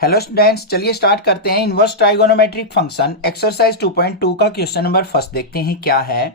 Hello students, चलिए start करते हैं। इनवर्स ट्राइगोनोमेट्रिक फंक्शन एक्सरसाइज 2.2 का क्वेश्चन नंबर फर्स्ट देखते हैं क्या है।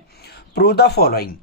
Prove the following.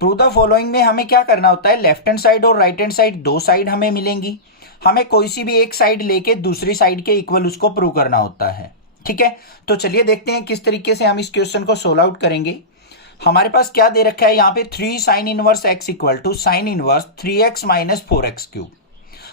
Prove the following में हमें क्या करना होता है, लेफ्ट हैंड साइड और राइट हैंड साइड दो साइड हमें मिलेंगी। हमें कोई सी भी एक साइड लेके दूसरी साइड के इक्वल उसको प्रूव करना होता है। ठीक है, तो चलिए देखते हैं किस तरीके से हम इस क्वेश्चन को सोल्व आउट करेंगे। हमारे पास क्या दे रखा है यहाँ पे, 3 sine inverse x equal to sine inverse 3x minus 4x cube.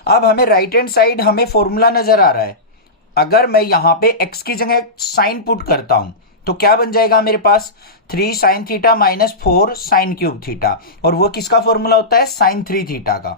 अब हमें राइट हैंड साइड हमें फॉर्मूला नजर आ रहा है। अगर मैं यहां पे x की जगह साइन पुट करता हूं तो क्या बन जाएगा मेरे पास, 3 sine theta minus 4 sine cube theta. और वो किसका फॉर्मूला होता है, साइन 3 थीटा का।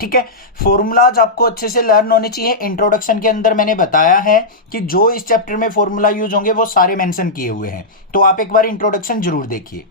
ठीक है, फॉर्मूलाज आपको अच्छे से लर्न होने चाहिए। इंट्रोडक्शन के अंदर मैंने बताया है कि जो इस चैप्टर में फॉर्मूला यूज होंगे वो सारे मेंशन किए हुए हैं, तो आप एक बार इंट्रोडक्शन जरूर देखिए।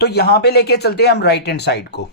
तो यहां पे लेके चलते हैं हम राइट हैंड साइड को।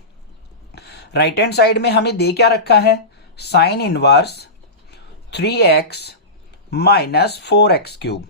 राइट हैंड साइड में हमें दे क्या रखा है, sign inverse 3x minus 4x cube.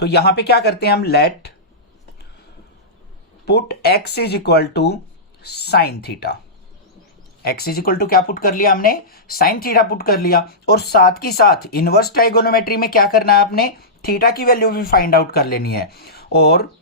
तो यहां पे क्या करते हैं हम, let put x is equal to sine theta. x is equal to क्या पुट कर लिया हमने, साइन थीटा पुट कर लिया। और साथ की साथ इनवर्स ट्राइगोनोमेट्री में क्या करना है आपने, थीटा की वैल्यू भी फाइंड आउट कर लेनी है। और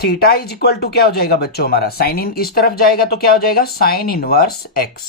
थीटा इज इक्वल टू क्या हो जाएगा बच्चों, हमारा साइन इन इस तरफ जाएगा तो क्या हो जाएगा, साइन इनवर्स x।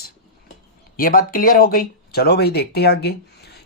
ये बात क्लियर हो गई। चलो भाई देखते हैं आगे।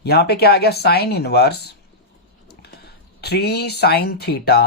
यहां पे क्या आ गया, sine inverse 3 sine theta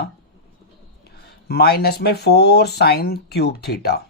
minus में 4 साइन क्यूब थीटा।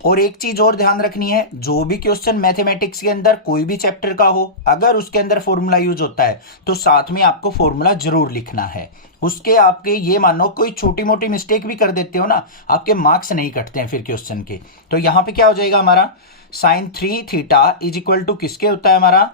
और एक चीज और ध्यान रखनी है, जो भी क्वेश्चन मैथमेटिक्स के अंदर कोई भी चैप्टर का हो, अगर उसके अंदर फॉर्मूला यूज होता है तो साथ में आपको फॉर्मूला जरूर लिखना है। उसके आपके ये मानो कोई छोटी मोटी मिस्टेक भी कर देते हो ना, आपके मार्क्स नहीं कटते हैं फिर क्वेश्चन के। तो यहां पे क्या हो जाएगा हमारा, sine 3 theta is equal to किसके होता है हमारा,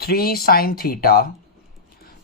3 sine theta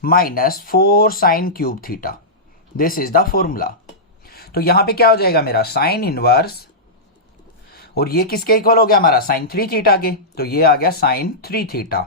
minus 4 sine cube theta. This is the formula. तो यहां पे क्या हो जाएगा मेरा, साइन इनवर्स, और ये किसके इक्वल हो गया हमारा, साइन 3 थीटा के। तो ये आ गया साइन 3 थीटा।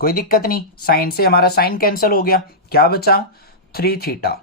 कोई दिक्कत नहीं, साइन से हमारा साइन कैंसिल हो गया, क्या बचा 3 थीटा।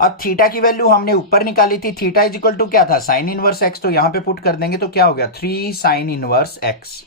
अब थीटा की वैल्यू हमने ऊपर निकाली थी, थीटा इज इक्वल टू क्या था, साइन इनवर्स एक्स। तो यहां पे पुट कर देंगे तो क्या हो गया, 3 साइन इनवर्स एक्स।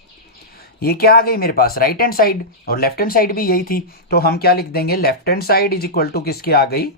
ये क्या आ गई मेरे पास, राइट हैंड साइड, और लेफ्ट हैंड साइड भी यही थी। तो हम क्या लिख देंगे, left hand side is equal to किसके आ गई,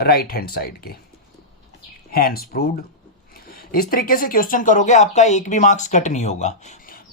राइट हैंड साइड के। Hence proved. इस तरीके से क्वेश्चन करोगे आपका एक भी मार्क्स कट नहीं होगा।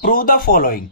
Prove the following.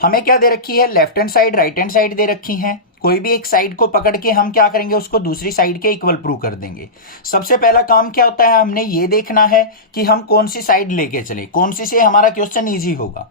हमें क्या दे रखी है, left hand side right hand side दे रखी है। कोई भी एक साइड को पकड़ के हम क्या करेंगे, उसको दूसरी साइड के इक्वल प्रूव कर देंगे। सबसे पहला काम क्या होता है, हमने ये देखना है कि हम कौन सी साइड लेके चले, कौन सी से हमारा क्वेश्चन ईजी होगा।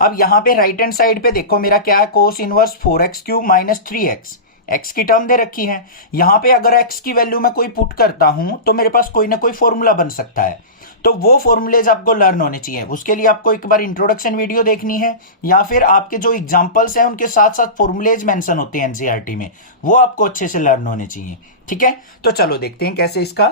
अब यहां पे राइट हैंड साइड पे देखो मेरा क्या है, cos inverse 4x cube minus 3x। x की टर्म दे रखी है। यहां पे अगर x की वैल्यू मैं कोई पुट करता हूं तो मेरे पास कोई ना कोई फॉर्मूला बन सकता है। तो वो फॉर्मूलेज आपको लर्न होने चाहिए। उसके लिए आपको एक बार इंट्रोडक्शन वीडियो देखनी है, या फिर आपके जो एग्जांपल्स हैं उनके साथ साथ फॉर्मूलेज मेंशन होते हैं एनसीईआरटी में, वो आपको अच्छे से लर्न होने चाहिए। ठीक है, तो चलो देखते हैं कैसे इसका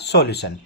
सॉल्यूशन।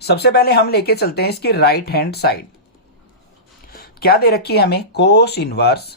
सबसे पहले हम लेके चलते हैं इसकी राइट हैंड साइड। क्या दे रखी है हमें, कोस इनवर्स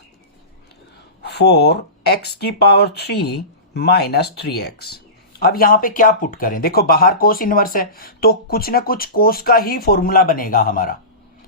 4x की पावर 3 माइनस 3x। अब यहां पे क्या पुट करें, देखो बाहर कोस इनवर्स है तो कुछ ना कुछ कोस का ही फॉर्मूला बनेगा हमारा,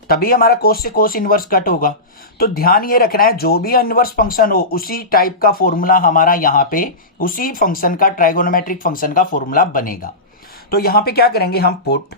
तभी हमारा कोस से कोस इनवर्स कट होगा। तो ध्यान ये रखना है, जो भी इनवर्स फंक्शन हो उसी टाइप का फॉर्मूला हमारा यहां पे उसी फंक्शन का, ट्राइगोनोमेट्रिक फंक्शन का फॉर्मूला बनेगा। तो यहां पे क्या करेंगे हम, put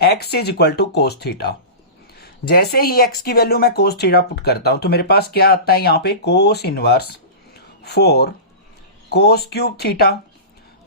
x is equal to cos theta. जैसे ही x की वैल्यू मैं कोस थीटा पुट करता हूं तो मेरे पास क्या आता है, यहां पे cos inverse 4 cos cube theta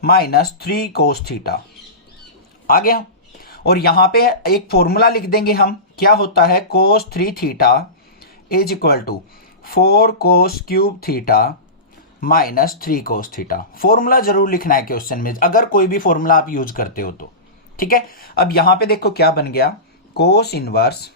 minus 3 cos theta आ गया। और यहां पे एक फॉर्मूला लिख देंगे हम, क्या होता है, cos 3 theta is equal to 4 cos cube theta minus 3 cos theta. Formula जरूर लिखना है क्वेश्चन में, अगर कोई भी फॉर्मूला आप यूज करते हो तो। ठीक है, अब यहां पे देखो क्या बन गया, कोस इनवर्स,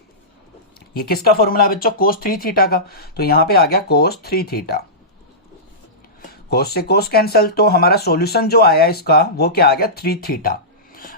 ये किसका फॉर्मूला है बच्चों, कोस 3 थीटा का। तो यहां पे आ गया कोस 3 थीटा। कोस से कोस कैंसिल, तो हमारा सॉल्यूशन जो आया इसका वो क्या आ गया, 3 थीटा।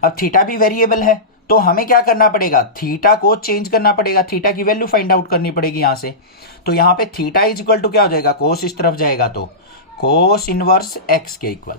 अब थीटा भी वेरिएबल है तो हमें क्या करना पड़ेगा, थीटा को चेंज करना पड़ेगा, थीटा की वैल्यू फाइंड आउट करनी पड़ेगी यहां से। तो यहां पे थीटा इज इक्वल टू क्या हो जाएगा, कोस इस तरफ जाएगा तो कोस इनवर्स एक्स के equal.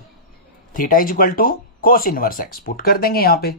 Theta is equal to cos inverse x put कर देंगे यहां पे।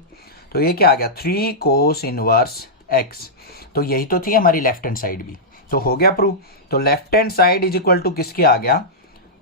तो ये क्या आ गया, 3 कोस इनवर्स एक्स। तो यही तो थी हमारी लेफ्ट हैंड साइड भी। तो हो गया प्रूव। तो left hand side is equal to किसके आ गया,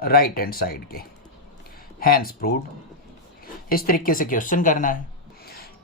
राइट हैंड साइड के। Hence proved. इस तरीके से क्वेश्चन करना है।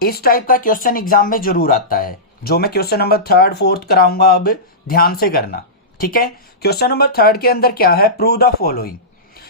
इस टाइप का क्वेश्चन एग्जाम में जरूर आता है, जो मैं क्वेश्चन नंबर 3, 4 कराऊंगा, अब ध्यान से करना, ठीक है। क्वेश्चन नंबर 3 के अंदर क्या है, प्रूव द फॉलोइंग।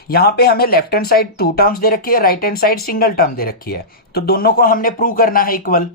यहां पे हमें लेफ्ट हैंड साइड 2 टर्म्स दे रखी है, right hand side single term दे रखी है, तो दोनों को हमने प्रूव करना है इक्वल।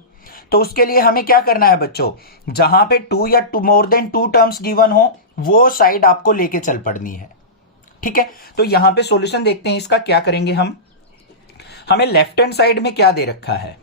तो उसके लिए हमें क्या करना है बच्चों, जहां पे 2 या मोर देन 2 टर्म्स गिवन हो वो साइड आपको लेके चल पड़नी है, ठीक है। तो यहां पे सॉल्यूशन देखते हैं इसका, क्या करेंगे हम। हमें लेफ्ट हैंड साइड में क्या दे रखा है,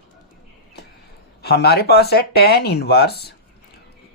हमारे पास है tan इनवर्स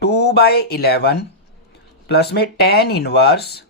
2/11 प्लस में tan इनवर्स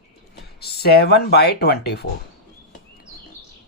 7/24,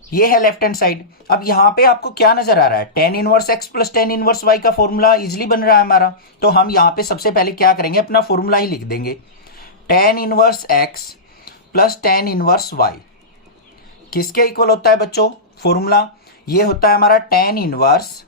ये है लेफ्ट हैंड साइड। अब यहां पे आपको क्या नजर आ रहा है, tan inverse x plus tan inverse y का फॉर्मूला इजिली बन रहा है हमारा। तो हम यहां पे सबसे पहले क्या करेंगे, अपना फॉर्मूला ही लिख देंगे, tan inverse x plus tan inverse y किसके इक्वल होता है बच्चों, फॉर्मूला ये होता है हमारा tan inverse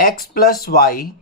x plus y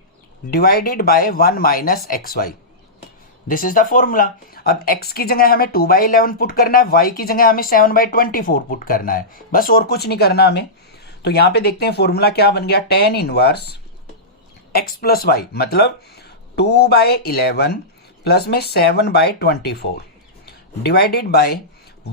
divided by 1 minus x y. This is the formula. अब x की जगह हमें 2/11 पुट करना है, y की जगह हमें 7/24 पुट करना है, बस और कुछ नहीं करना हमें। तो यहां पे देखते हैं फॉर्मूला क्या बन गया, tan inverse x plus y मतलब 2/11 प्लस में 7/24 divided by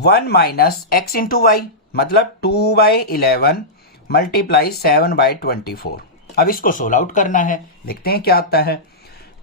1 minus x into y मतलब 2/11 मल्टीप्लाई 7/24। अब इसको सोल्व आउट करना है, देखते हैं क्या आता है।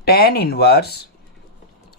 tan इनवर्स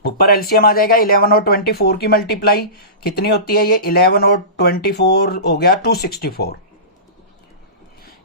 ऊपर एलसीएम आ जाएगा, 11 और 24 की मल्टीप्लाई कितनी होती है, ये 11 और 24 हो गया 264।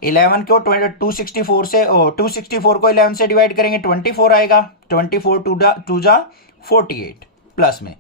11 को 264 से 264 को 11 से डिवाइड करेंगे 24 आएगा, 24 2 जा 48 प्लस में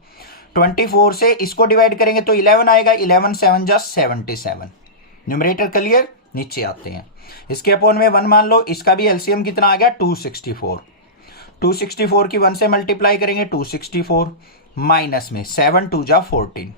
24 से इसको डिवाइड करेंगे तो 11 आएगा, 11 7 जा 77। न्यूमरेटर क्लियर, नीचे आते हैं। इसके अपॉन में 1 मान लो, इसका भी एलसीएम कितना आ गया 264। 264 की 1 से मल्टीप्लाई करेंगे 264 माइनस में 7 2 जा 14,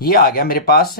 ये आ गया मेरे पास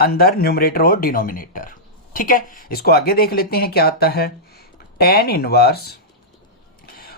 अंदर न्यूमरेटर और डिनोमिनेटर, ठीक है। इसको आगे देख लेते हैं क्या आता है। tan इनवर्स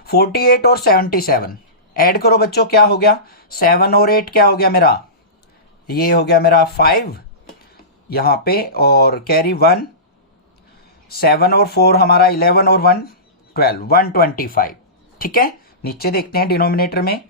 48 और 77 ऐड करो बच्चों, क्या हो गया 7 और 8 क्या हो गया मेरा, ये हो गया मेरा 5 यहां पे और कैरी 1, 7 और 4 हमारा 11 और 1 12 125, ठीक है। नीचे देखते हैं डिनोमिनेटर में,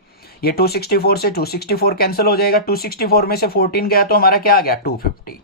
ये 264 से 264 कैंसिल हो जाएगा, 264 में से 14 गया तो हमारा क्या आ गया 250।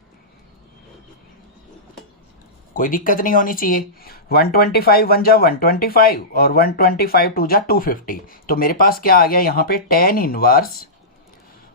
कोई दिक्कत नहीं होनी चाहिए। 125 1 जा 125 और 125 2 जा 250, तो मेरे पास क्या आ गया यहाँ पे tan इनवर्स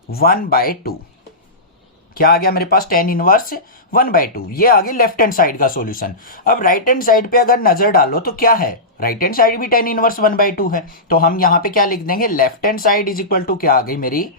1/2, क्या आ गया मेरे पास tan इनवर्स 1/2, ये आ गई लेफ्ट हैंड साइड का सॉल्यूशन। अब राइट हैंड साइड पे अगर नजर डालो तो क्या है, राइट हैंड साइड भी tan इनवर्स 1/2 है, तो हम यहां पे क्या लिख देंगे, left hand side is equal to क्या आ गई मेरी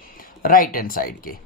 राइट हैंड साइड के।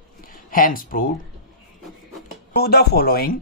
Hence prove the following.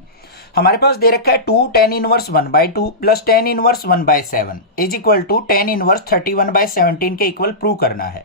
हमारे पास दे रखा है 2 tan inverse 1/2 plus tan inverse 1/7 is equal to tan inverse 31/17 के इक्वल प्रूव करना है।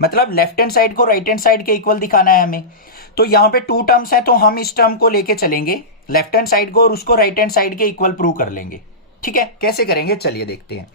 मतलब लेफ्ट हैंड साइड को राइट हैंड साइड के इक्वल दिखाना है हमें। तो यहां पे 2 टर्म्स है तो हम इस टर्म को लेके चलेंगे लेफ्ट हैंड साइड को और उसको राइट हैंड साइड के इक्वल प्रूव कर लेंगे, ठीक है। कैसे करेंगे चलिए देखते हैं।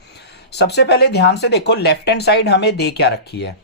सबसे पहले ध्यान से देखो लेफ्ट हैंड साइड हमें दे क्या रखी है,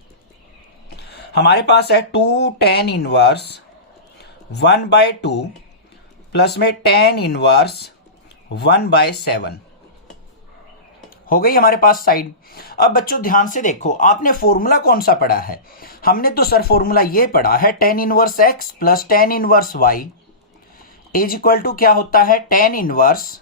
हमारे पास है 2 tan इनवर्स 1/2 प्लस में tan इनवर्स 1/7 हो गई हमारे पास साइड। अब बच्चों ध्यान से देखो, आपने फॉर्मूला कौन सा पढ़ा है, हमने तो सर फॉर्मूला ये पढ़ा है tan inverse x plus tan inverse y is equal to क्या होता है tan inverse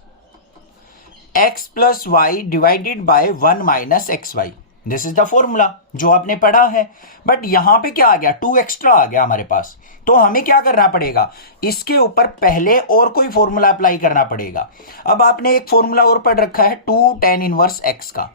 x plus y divided by 1 minus x y. This is the formula जो आपने पढ़ा है। बट यहां पे क्या आ गया 2 एक्स्ट्रा आ गया हमारे पास, तो हमें क्या करना पड़ेगा, इसके ऊपर पहले और कोई फॉर्मूला अप्लाई करना पड़ेगा। अब आपने एक फॉर्मूला और पढ़ रखा है 2 tan इनवर्स x का,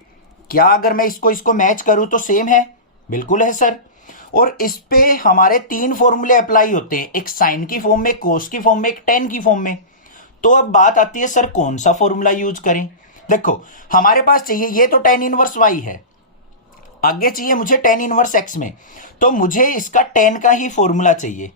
क्या अगर मैं इसको मैच करूं तो सेम है, बिल्कुल है सर। और इस पे हमारे 3 फॉर्मूले अप्लाई होते हैं, एक साइन की फॉर्म में, कोस की फॉर्म में, एक tan की फॉर्म में। तो अब बात आती है सर कौन सा फॉर्मूला यूज करें। देखो हमारे पास चाहिए, ये तो tan इनवर्स y है, आगे चाहिए मुझे tan इनवर्स x में, तो मुझे इसका tan का ही फॉर्मूला चाहिए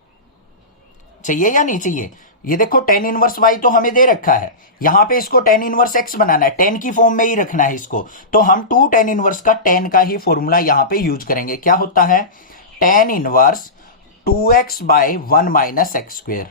या नहीं चाहिए। ये देखो tan इनवर्स y तो हमें दे रखा है, यहां पे इसको tan इनवर्स x बनाना है, tan की फॉर्म में ही रखना है इसको, तो हम 2 tan इनवर्स का tan का ही फॉर्मूला यहां पे यूज करेंगे। क्या होता है? tan inverse 2x by 1 minus x square,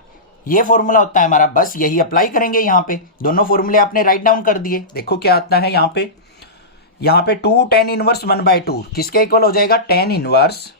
ये फॉर्मूला होता है हमारा। बस यही अप्लाई करेंगे यहाँ पे, दोनों फॉर्मूले आपने राइट डाउन कर दिए। देखो क्या आता है यहाँ पे 2 tan इनवर्स 1/2 किसके इक्वल हो जाएगा? tan inverse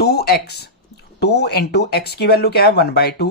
2x, 2 into x की वैल्यू क्या है? 1/2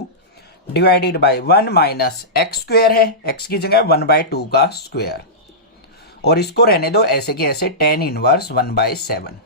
divided by 1 minus x square है, x की जगह 1/2 का स्क्वेयर, और इसको रहने दो ऐसे के ऐसे tan इनवर्स 1/7।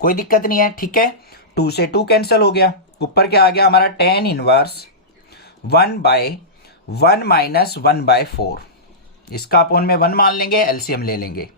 कोई दिक्कत नहीं है, ठीक है। 2 से 2 कैंसिल हो गया, ऊपर क्या आ गया हमारा? tan इनवर्स 1/1 माइनस 1/4, इसका अपॉन में 1 मान लेंगे, एलसीएम ले लेंगे,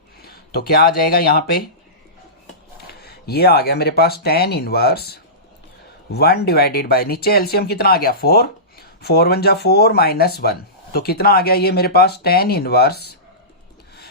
तो क्या आ जाएगा यहाँ पे? ये आ गया मेरे पास tan इनवर्स 1 डिवाइडेड बाय, नीचे एलसीएम कितना आ गया? 4, 4 1 जा 4 माइनस 1, तो कितना आ गया ये मेरे पास? tan इनवर्स,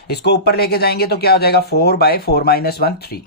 इसको ऊपर लेके जाएंगे तो क्या हो जाएगा? 4/4 माइनस 1 3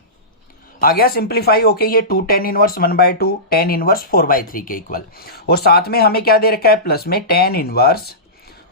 आ गया, सिंप्लीफाई होके ये 2 tan इनवर्स 1/2 tan इनवर्स 4/3 के इक्वल, और साथ में हमें क्या दे रखा है? प्लस में tan इनवर्स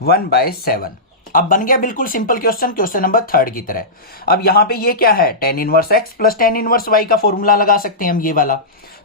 1/7। अब बन गया बिल्कुल सिंपल क्वेश्चन, क्वेश्चन नंबर 3 की तरह। अब यहां पे ये क्या है? tan inverse x plus tan inverse y का फॉर्मूला लगा सकते हैं हम, ये वाला।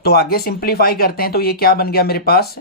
तो आगे सिंप्लीफाई करते हैं, तो ये क्या बन गया मेरे पास?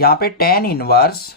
यहाँ पे tan inverse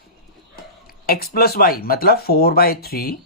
x plus y मतलब 4/3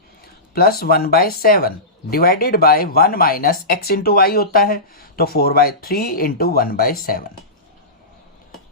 plus 1/7 divided by 1 minus x into y होता है, तो 4/3 इंटू 1/7।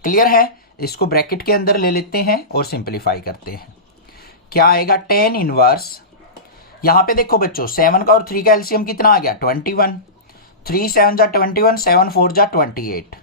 क्लियर है? इसको ब्रैकेट के अंदर ले लेते हैं और सिंप्लीफाई करते हैं। क्या आएगा? tan इनवर्स, यहां पे देखो बच्चों 7 का और 3 का एलसीएम कितना आ गया? 21, 3 7 जा 21, 7 4 जा 28,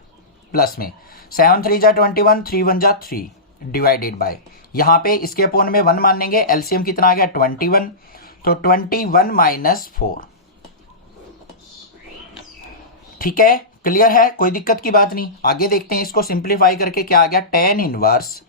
प्लस में 7 3 जा 21, 3 1 जा 3 डिवाइडेड बाय, यहां पे इसके अपॉन में 1 मान लेंगे, एलसीएम कितना आ गया? 21, तो 21 माइनस 4। ठीक है, क्लियर है, कोई दिक्कत की बात नहीं। आगे देखते हैं इसको सिंप्लीफाई करके क्या आ गया? tan इनवर्स,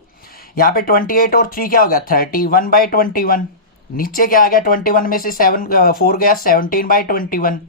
यहाँ पे 28 और 3 क्या हो गया? 31/21, नीचे क्या आ गया? 21 में से 4 गया, 17/21,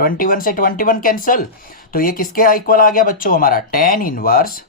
21 से 21 कैंसिल, तो ये किसके इक्वल आ गया बच्चों? हमारा tan इनवर्स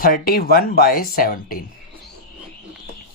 31/17।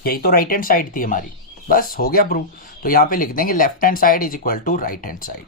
यही तो राइट हैंड साइड थी हमारी, बस हो गया प्रूव। तो यहां पे लिख देंगे left hand side is equal to right hand side,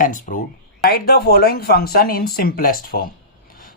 hence proved. Write the following function in simplest form.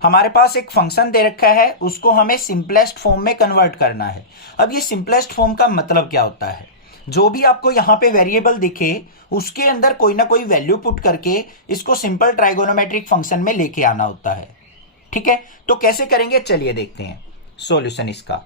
हमारे पास एक फंक्शन दे रखा है, उसको हमें सिंपलेस्ट फॉर्म में कन्वर्ट करना है। अब ये सिंपलेस्ट फॉर्म का मतलब क्या होता है? जो भी आपको यहां पे वेरिएबल दिखे उसके अंदर कोई ना कोई वैल्यू पुट करके इसको सिंपल ट्राइगोनोमेट्रिक फंक्शन में लेके आना होता है। ठीक है, तो कैसे करेंगे चलिए देखते हैं सॉल्यूशन इसका।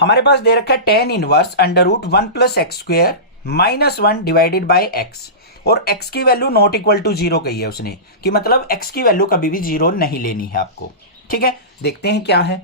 हमारे पास दे रखा है tan inverse √1 plus x square minus 1 divided by x, और x की वैल्यू नॉट इक्वल टू 0 कही है उसने, कि मतलब x की वैल्यू कभी भी 0 नहीं लेनी है आपको। ठीक है, देखते हैं क्या है।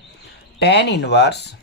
tan inverse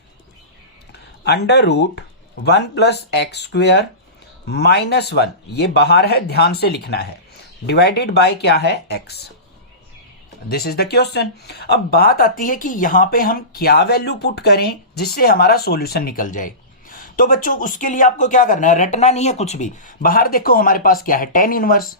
√1 plus x square minus 1, ये बाहर है, ध्यान से लिखना है, डिवाइडेड बाय क्या है? x। This is the question. अब बात आती है कि यहां पे हम क्या वैल्यू पुट करें जिससे हमारा सॉल्यूशन निकल जाए। तो बच्चों उसके लिए आपको क्या करना है? रटना नहीं है कुछ भी। बाहर देखो हमारे पास क्या है? tan इनवर्स,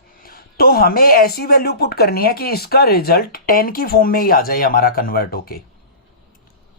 तो हमें ऐसी वैल्यू पुट करनी है कि इसका रिजल्ट tan की फॉर्म में ही आ जाए हमारा कन्वर्ट होके।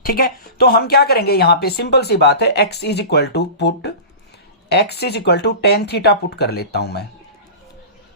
ठीक है, तो हम क्या करेंगे यहां पे? सिंपल सी बात है, x is equal to put x is equal to tan theta put कर लेता हूं मैं।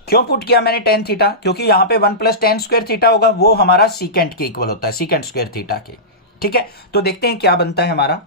क्यों पुट किया मैंने tan थीटा? क्योंकि यहां पे 1 प्लस tan स्क्वायर थीटा होगा, वो हमारा सीकेंट के इक्वल होता है, सीकेंट स्क्वायर थीटा के। ठीक है, तो देखते हैं क्या बनता है हमारा।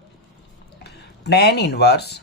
tan inverse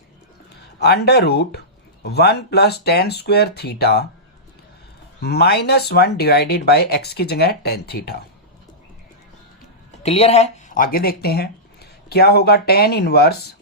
√1 plus tan square theta minus 1 divided by x की जगह tan थीटा। क्लियर है? आगे देखते हैं क्या होगा। tan inverse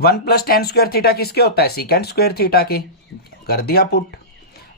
1 plus tan square theta किसके होता है? सीकेंट स्क्वायर थीटा के, कर दिया put,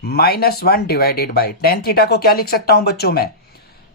minus 1 divided bye tan theta को क्या लिख सकता हूं बच्चों मैं?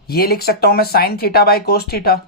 ये लिख सकता हूं मैं sin theta by cos theta.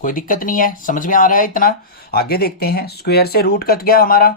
कोई दिक्कत नहीं है, समझ में आ रहा है इतना? आगे देखते हैं, स्क्वायर से रूट कट गया हमारा,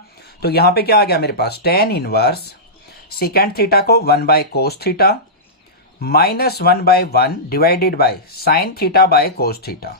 तो यहां पे क्या आ गया मेरे पास? tan इनवर्स सीकेंट थीटा को 1 by cos theta minus 1/1 divided by sine theta by cos theta.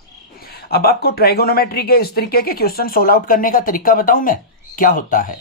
अब आपको ट्राइगोनोमेट्री के इस तरीके के क्वेश्चन सोल्व आउट करने का तरीका बताऊं मैं? क्या होता है,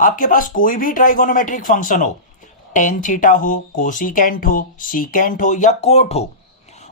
आपके पास कोई भी ट्राइगोनोमेट्रिक फंक्शन हो, tan थीटा हो, कोसिकेंट हो, सीकेंट हो या कोट हो,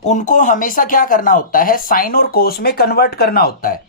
उनको हमेशा क्या करना होता है, साइन और कोस में कन्वर्ट करना होता है।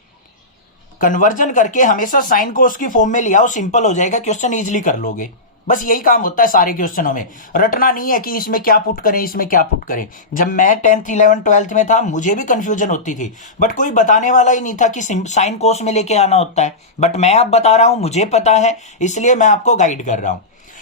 कन्वर्जन करके हमेशा साइन कोस की फॉर्म में लिया, सिंपल हो जाएगा, क्वेश्चन इजीली कर लोगे। बस यही काम होता है सारे क्वेश्चनों में, रटना नहीं है कि इसमें क्या पुट करें, इसमें क्या पुट करें। जब मैं 10th 11th 12th में था मुझे भी कंफ्यूजन होती थी, बट कोई बताने वाला ही नहीं था कि साइन कोस में लेके आना होता है। बट मैं अब बता रहा हूं, मुझे पता है, इसलिए मैं आपको गाइड कर रहा हूं।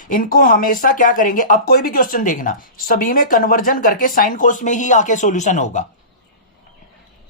इनको हमेशा क्या करेंगे, अब कोई भी क्वेश्चन देखना, सभी में कन्वर्जन करके साइन कोस में ही आके सॉल्यूशन होगा।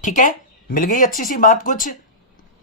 ठीक है, मिल गई अच्छी सी बात कुछ?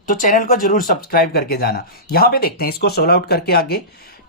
तो चैनल को जरूर सब्सक्राइब करके जाना। यहां पे देखते हैं इसको सोल्व आउट करके आगे।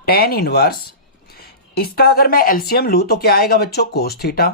tan इनवर्स, इसका अगर मैं एलसीएम लूं तो क्या आएगा बच्चों, कोस थीटा,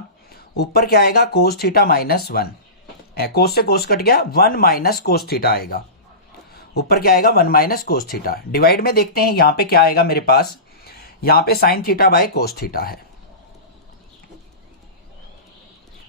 ऊपर क्या आएगा, कोस थीटा -1, कोस से कोस कट गया, 1 माइनस कोस थीटा आएगा, ऊपर क्या आएगा, 1 माइनस कोस थीटा। डिवाइड में देखते हैं यहां पे क्या आएगा मेरे पास, यहां पे sine theta by cos theta है,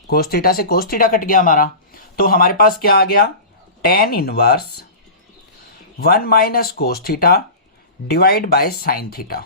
कोस थीटा से कोस थीटा कट गया हमारा, तो हमारे पास क्या आ गया, tan inverse 1 minus cos theta divide by sine theta,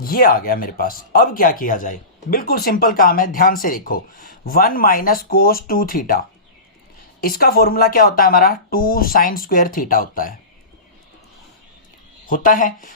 ये आ गया मेरे पास। अब क्या किया जाए, बिल्कुल सिंपल काम है, ध्यान से देखो। 1 माइनस कोस 2 थीटा, इसका फॉर्मूला क्या होता है हमारा, 2 साइन स्क्वायर थीटा होता है।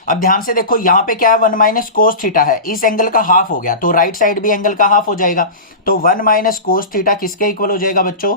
अब ध्यान से देखो, यहां पे क्या है, 1 माइनस कोस थीटा है, इस एंगल का हाफ हो गया, तो राइट साइड भी एंगल का हाफ हो जाएगा। तो 1 माइनस कोस थीटा किसके इक्वल हो जाएगा बच्चों,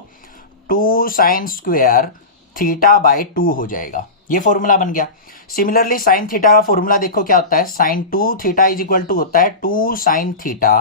2 साइन स्क्वायर थीटा बाय 2 हो जाएगा। ये फॉर्मूला बन गया। सिमिलरली साइन थीटा का फॉर्मूला देखो क्या होता है, sine 2 theta is equal to होता है 2 साइन थीटा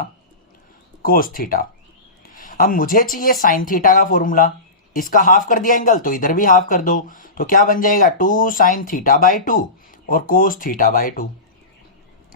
कोस थीटा। अब मुझे चाहिए साइन थीटा का फॉर्मूला, इसका हाफ कर दिया एंगल, तो इधर भी हाफ कर दो, तो क्या बन जाएगा, 2 साइन थीटा बाय 2 और कोस थीटा बाय 2।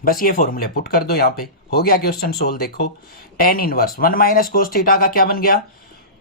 बस ये फॉर्मूले पुट कर दो, यहां पे हो गया क्वेश्चन सोल्व। देखो tan inverse 1 minus cos theta का क्या बन गया,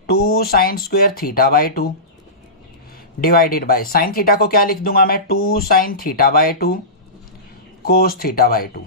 2 sine square theta by 2 divided by sine theta को क्या लिख दूंगा मैं, 2 sine theta by 2 cos theta by 2।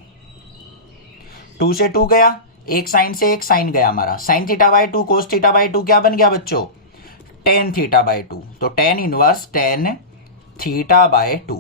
2 से 2 गया, एक साइन से एक साइन गया हमारा, sine theta by 2 cos theta by 2 क्या बन गया बच्चों, tan थीटा बाय 2। तो tan inverse tan theta by 2,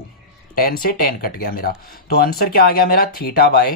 tan से tan कट गया मेरा, तो आंसर क्या आ गया मेरा, थीटा बाय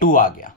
2 आ गया।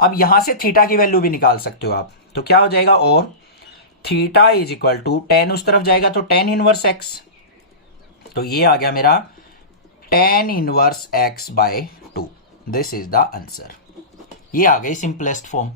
अब यहां से थीटा की वैल्यू भी निकाल सकते हो आप, तो क्या हो जाएगा, और theta is equal to tan उस तरफ जाएगा तो tan इनवर्स x, तो ये आ गया मेरा tan inverse x by 2। This is the answer. ये आ गई simplest form.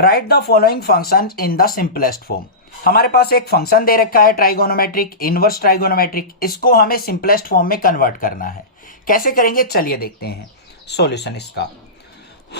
Write the following function in the simplest form. हमारे पास एक फंक्शन दे रखा है ट्राइगोनोमेट्रिक, इनवर्स ट्राइगोनोमेट्रिक, इसको हमें सिंपलेस्ट फॉर्म में कन्वर्ट करना है। कैसे करेंगे, चलिए देखते हैं सॉल्यूशन इसका।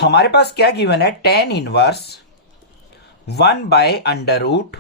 हमारे पास क्या गिवन है, tan inverse 1 by under root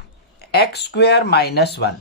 x square minus 1,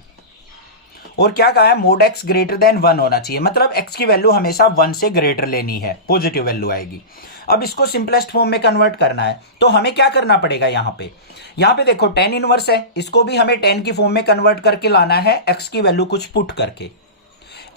और क्या कहा है, मोड x ग्रेटर देन 1 होना चाहिए, मतलब x की वैल्यू हमेशा 1 से ग्रेटर लेनी है, पॉजिटिव वैल्यू आएगी। अब इसको सिंपलेस्ट फॉर्म में कन्वर्ट करना है, तो हमें क्या करना पड़ेगा, यहां पे देखो tan इनवर्स है, इसको भी हमें tan की फॉर्म में कन्वर्ट करके लाना है, x की वैल्यू कुछ पुट करके।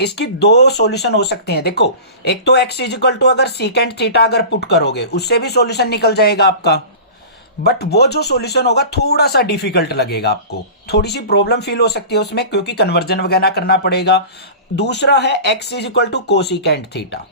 इसकी दो सॉल्यूशन हो सकते हैं, देखो एक तो x इज इक्वल टू अगर सीकेंट थीटा अगर पुट करोगे उससे भी सॉल्यूशन निकल जाएगा आपका, बट वो जो सॉल्यूशन होगा थोड़ा सा डिफिकल्ट लगेगा आपको, थोड़ी सी प्रॉब्लम फील हो सकती है उसमें, क्योंकि कन्वर्जन वगैरह करना पड़ेगा। दूसरा है x is equal to cosecant theta,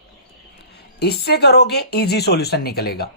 इससे करोगे इजी सॉल्यूशन निकलेगा,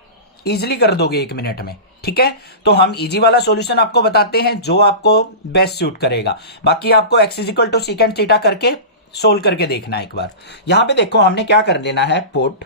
इजीली कर दोगे 1 मिनट में। ठीक है, तो हम इजी वाला सॉल्यूशन आपको बताते हैं जो आपको बेस्ट सूट करेगा, बाकी आपको x is equal to secant theta करके सोल्व करके देखना है एक बार। यहां पे देखो हमने क्या कर लेना है, put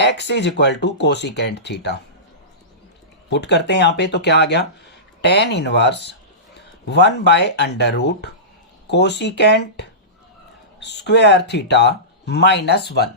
x is equal to cosecant theta, put करते हैं यहां पे, तो क्या आ गया, tan inverse 1 by under root cosecant square theta minus 1,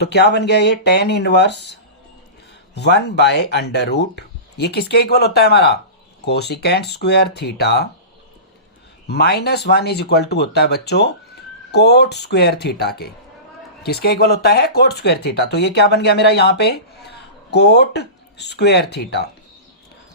तो क्या बन गया ये, tan inverse 1 by under root, ये किसके इक्वल होता है हमारा, cosecant square theta minus 1 is equal to होता है बच्चों कोट स्क्वायर थीटा के, किसके इक्वल होता है, कोट स्क्वायर थीटा। तो ये क्या बन गया मेरा, यहां पे coat square theta,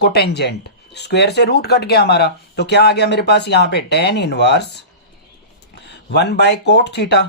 cotangent, square से रूट कट गया हमारा, तो क्या आ गया मेरे पास यहां पे tan inverse 1 by cot theta,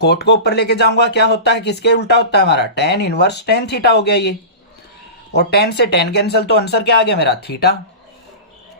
cot को ऊपर लेके जाऊंगा क्या होता है, किसके उल्टा होता है हमारा, tan इनवर्स tan थीटा हो गया ये, और tan से tan कैंसिल, तो आंसर क्या आ गया मेरा, थीटा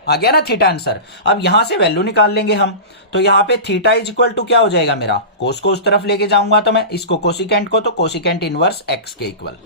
आ गया ना, थीटा आंसर। अब यहां से वैल्यू निकाल लेंगे हम, तो यहां पे थीटा इज इक्वल टू क्या हो जाएगा मेरा, कोस को उस तरफ लेके जाऊंगा तो मैं इसको कोसिकेंट को, तो कोसिकेंट इनवर्स x के इक्वल,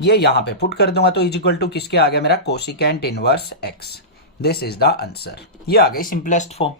ये यहां पे पुट कर दूंगा तो इज इक्वल टू किसके आ गया मेरा cosecant inverse x. This is the answer. ये आ गई simplest form.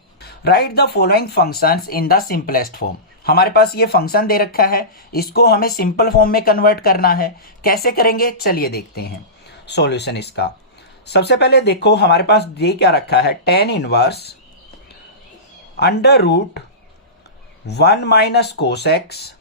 Write the following functions in the simplest form. हमारे पास ये फंक्शन दे रखा है, इसको हमें सिंपल फॉर्म में कन्वर्ट करना है। कैसे करेंगे चलिए देखते हैं सॉल्यूशन इसका। सबसे पहले देखो हमारे पास ये क्या रखा है, tan inverse under root 1 minus cos x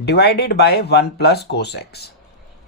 divided by 1 plus cos x.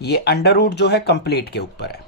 ये अंडर रूट जो है कंप्लीट के ऊपर है,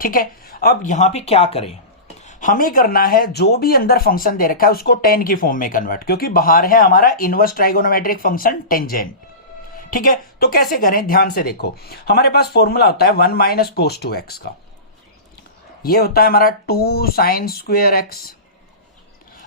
ठीक है। अब यहां पे क्या करें, हमें करना है जो भी अंदर फंक्शन दे रखा है उसको tan की फॉर्म में कन्वर्ट, क्योंकि बाहर है हमारा इनवर्स ट्राइगोनोमेट्रिक फंक्शन टेंजेंट, ठीक है। तो कैसे करें, ध्यान से देखो। हमारे पास फॉर्मूला होता है 1 माइनस कोस 2x का, ये होता है हमारा 2 साइन स्क्वेयर एक्स।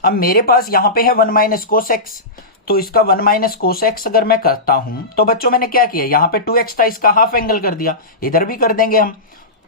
अब मेरे पास यहां पे है 1 माइनस कोस एक्स, तो इसका 1 माइनस कोस एक्स अगर मैं करता हूं तो बच्चों मैंने क्या किया, यहां पे 2x था, इसका हाफ एंगल कर दिया। इधर भी कर देंगे हम,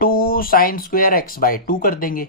2 साइन स्क्वेयर एक्स बाय 2 कर देंगे।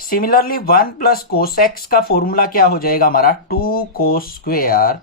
सिमिलरली 1 प्लस कोस एक्स का फॉर्मूला क्या हो जाएगा हमारा, 2 कोस स्क्वेयर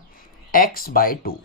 एक्स बाय 2।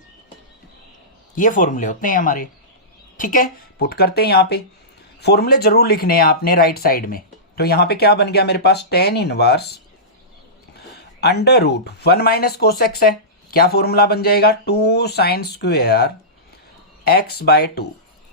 ये फॉर्मूले होते हैं हमारे, ठीक है। पुट करते हैं यहां पे, फॉर्मूले जरूर लिखने हैं आपने राइट साइड में। तो यहां पे क्या बन गया मेरे पास, tan inverse under root 1 minus cos x है, क्या फॉर्मूला बन जाएगा, 2 sine square x by 2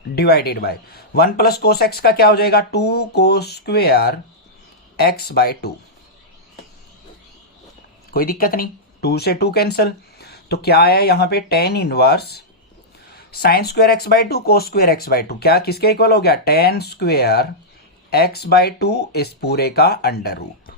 divided by 1 plus cos x का क्या हो जाएगा, 2 कोस स्क्वेयर एक्स बाय 2। कोई दिक्कत नहीं, 2 से 2 कैंसिल, तो क्या आया यहां पे, tan inverse sine square x by 2 cos square x by 2, क्या किसके इक्वल हो गया, tan स्क्वेयर एक्स बाय 2 इस पूरे का अंडर रूट।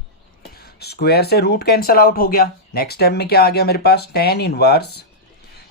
स्क्वायर से रूट कैंसिल आउट हो गया। नेक्स्ट स्टेप में क्या आ गया मेरे पास, tan इनवर्स,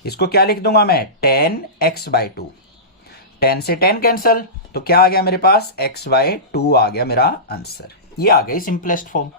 इसको क्या लिख दूंगा मैं, tan x बाय 2। tan से tan कैंसिल, तो क्या आ गया मेरे पास, x बाय 2 आ गया मेरा आंसर। ये आ गई simplest form.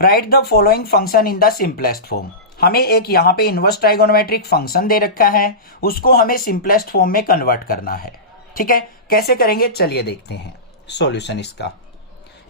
Write the following function in the simplest form. हमें एक यहां पे इनवर्स ट्राइगोनोमेट्रिक फंक्शन दे रखा है, उसको हमें सिंपलेस्ट फॉर्म में कन्वर्ट करना है, ठीक है। कैसे करेंगे चलिए देखते हैं सॉल्यूशन इसका।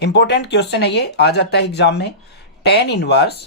इंपॉर्टेंट क्वेश्चन है ये, आ जाता है एग्जाम में। tan इनवर्स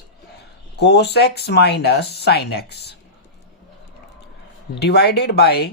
कोस x minus sine x divided bye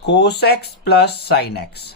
cos x plus sine x,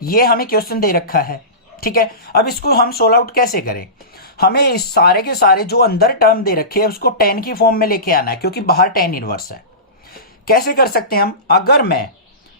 ये हमें क्वेश्चन दे रखा है, ठीक है। अब इसको हम सोल्व आउट कैसे करें, हमें इस सारे के सारे जो अंदर टर्म दे रखे हैं उसको tan की फॉर्म में लेके आना है, क्योंकि बाहर tan इनवर्स है। कैसे कर सकते हैं हम, अगर मैं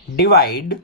divide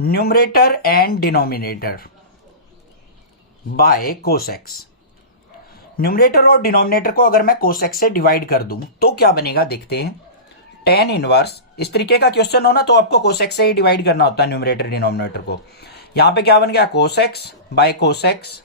numerator and denominator by cos x, numerator और डिनोमिनेटर को अगर मैं कोस एक्स से डिवाइड कर दूं तो क्या बनेगा देखते हैं। tan इनवर्स, इस तरीके का क्वेश्चन हो ना तो आपको कोस एक्स से ही डिवाइड करना होता है न्यूमरेटर डिनोमिनेटर को। यहां पे क्या बन गया, cos x by cos x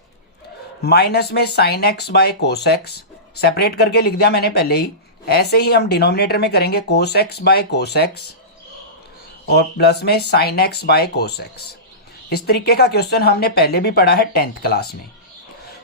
minus में sine x by cos x, separate करके लिख दिया मैंने पहले ही। ऐसे ही हम डिनोमिनेटर में करेंगे कोस एक्स बाय कोस एक्स और प्लस में sine x by cos x. इस तरीके का क्वेश्चन हमने पहले भी पढ़ा है 10th क्लास में।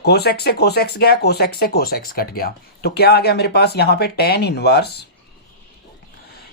कोस एक्स से कोस एक्स गया, कोस एक्स से कोस एक्स कट गया, तो क्या आ गया मेरे पास यहां पे tan इनवर्स,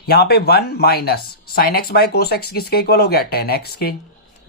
यहां पे 1 minus sign x by cos x किसके इक्वल हो गया, tan एक्स के,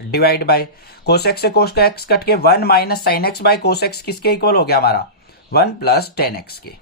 डिवाइड बाय कोस एक्स से कोस एक्स कट के 1 minus sign x by cos x किसके इक्वल हो गया हमारा, 1 प्लस tan एक्स के।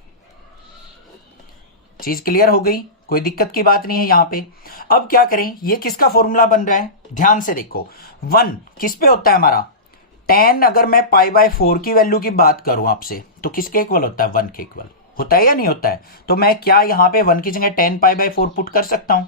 चीज क्लियर हो गई, कोई दिक्कत की बात नहीं है यहां पे। अब क्या करें, ये किसका फॉर्मूला बन रहा है, ध्यान से देखो। 1 किस पे होता है हमारा, tan, अगर मैं पाई बाय 4 की वैल्यू की बात करूं आपसे तो किसके इक्वल होता है, 1 के इक्वल होता है या नहीं होता है। तो मैं क्या यहां पे 1 की जगह tan पाई बाय 4 पुट कर सकता हूं,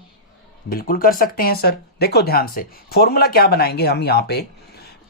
बिल्कुल कर सकते हैं सर। देखो ध्यान से, फॉर्मूला क्या बनाएंगे हम यहां पे,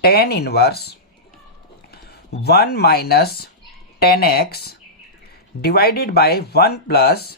tan inverse 1 minus tan x divided by 1 plus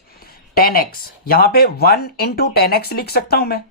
tan x. यहां पे 1 इंटू tan एक्स लिख सकता हूं मैं,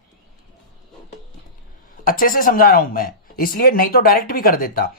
अच्छे से समझा रहा हूं मैं, इसलिए नहीं तो डायरेक्ट भी कर देता।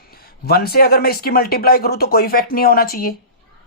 1 से अगर मैं इसकी मल्टीप्लाई करूं तो कोई इफेक्ट नहीं होना चाहिए,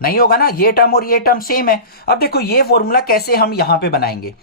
नहीं होगा ना, ये टर्म और ये टर्म सेम है। अब देखो ये फॉर्मूला कैसे हम यहां पे बनाएंगे,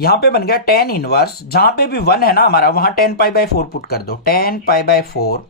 यहां पे बन गया tan इनवर्स, जहां पे भी 1 है ना हमारा वहां tan पाई बाय 4 पुट कर दो, tan pi by 4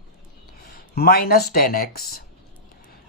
minus tan x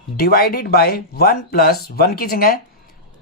divided by 1 plus 1 की जगह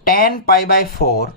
tan pi by 4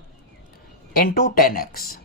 into tan x.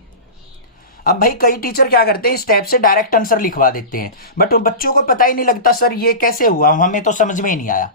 अब भाई कई टीचर क्या करते हैं, स्टेप से डायरेक्ट आंसर लिखवा देते हैं, बट बच्चों को पता ही नहीं लगता सर ये कैसे हुआ, हमें तो समझ में ही नहीं आया।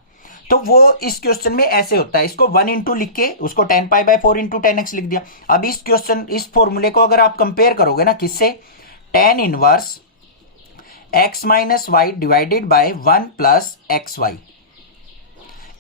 तो वो इस क्वेश्चन में ऐसे होता है, इसको 1 इंटू लिख के उसको 10π/4 इंटू 10x लिख दिया। अब इस क्वेश्चन, इस फॉर्मूले को अगर आप कंपेयर करोगे ना किससे, tan inverse x minus y divided by 1 plus x y,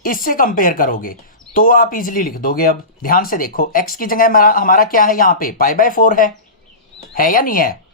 इससे कंपेयर करोगे तो आप इजीली लिख दोगे। अब ध्यान से देखो, x की जगह हमारा क्या है, यहां पे π/4 है या नहीं है।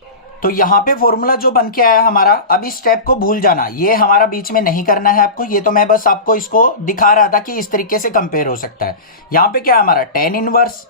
तो यहां पे फॉर्मूला जो बन के आया हमारा, अब इस स्टेप को भूल जाना, ये हमारा बीच में नहीं करना है आपको, ये तो मैं बस आपको इसको दिखा रहा था कि इस तरीके से कंपेयर हो सकता है। यहां पे क्या है हमारा, tan इनवर्स,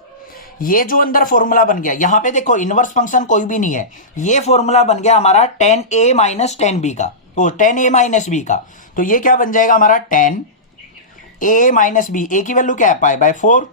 ये जो अंदर फॉर्मूला बन गया, यहां पे देखो इनवर्स फंक्शन कोई भी नहीं है, ये फॉर्मूला बन गया हमारा tan a minus tan b का, तो tan a माइनस b का, तो ये क्या बन जाएगा हमारा tan a minus b, a की वैल्यू क्या है π/4,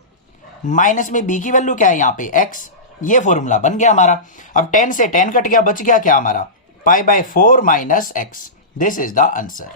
माइनस में b की वैल्यू क्या है यहाँ पे x, ये फॉर्मूला बन गया हमारा। अब 10 से 10 कट गया, बच गया क्या हमारा π/4 minus x, this is the answer.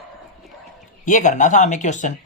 ये करना था हमें क्वेश्चन,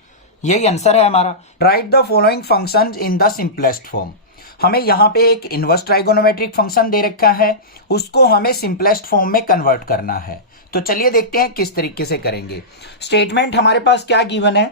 यही आंसर है हमारा। Write the following functions in the simplest form, हमें यहां पे एक इनवर्स ट्राइगोनोमेट्रिक फंक्शन दे रखा है, उसको हमें सिंपलेस्ट फॉर्म में कन्वर्ट करना है। तो चलिए देखते हैं किस तरीके से करेंगे। स्टेटमेंट हमारे पास क्या गिवन है,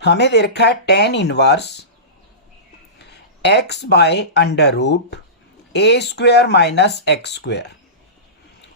हमें दे रखा है tan inverse x by under root a square minus x square,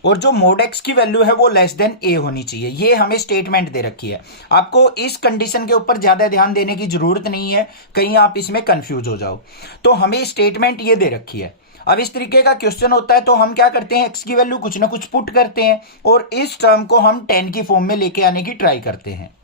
और जो मोड x की वैल्यू है वो लेस देन a होनी चाहिए, ये हमें स्टेटमेंट दे रखी है। आपको इस कंडीशन के ऊपर ज्यादा ध्यान देने की जरूरत नहीं है, कहीं आप इसमें कंफ्यूज हो जाओ। तो हमें स्टेटमेंट ये दे रखी है। अब इस तरीके का क्वेश्चन होता है तो हम क्या करते हैं, x की वैल्यू कुछ ना कुछ पुट करते हैं और इस टर्म को हम 10 की फॉर्म में लेके आने की ट्राई करते हैं।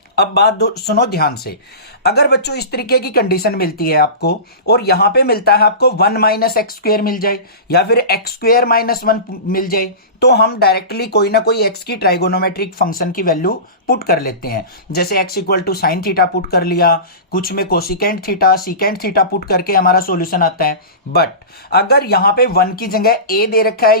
अब बात सुनो ध्यान से, अगर बच्चों इस तरीके की कंडीशन मिलती है आपको और यहां पे मिलता है आपको 1 माइनस एक्स स्क्वेयर मिल जाए या फिर एक्स स्क्वेयर माइनस 1 मिल जाए, तो हम डायरेक्टली कोई ना कोई एक्स की ट्राइगोनोमेट्रिक फंक्शन की वैल्यू पुट कर लेते हैं। जैसे x equal to sine theta put कर लिया, कुछ में cosecant theta, secant theta put करके हमारा सोल्यूशन आता है। बट अगर यहां पे 1 की जगह ए दे रखा है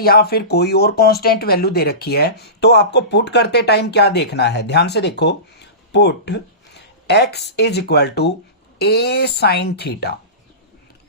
या फिर कोई और कॉन्स्टेंट वैल्यू दे रखी है, तो आपको पुट करते टाइम क्या देखना है, ध्यान से देखो, put x is equal to a sine theta.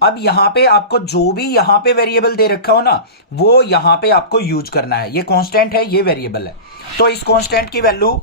अब यहां पे आपको जो भी यहां पे वेरिएबल दे रखा हो ना, वो यहां पे आपको यूज करना है। ये कांस्टेंट है, ये वेरिएबल है, तो इस कांस्टेंट की वैल्यू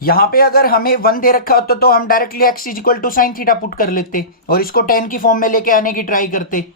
यहां पे अगर हमें 1 दे रखा होता तो हम directly x is equal to sine theta put कर लेते और इसको 10 की फॉर्म में लेके आने की ट्राई करते।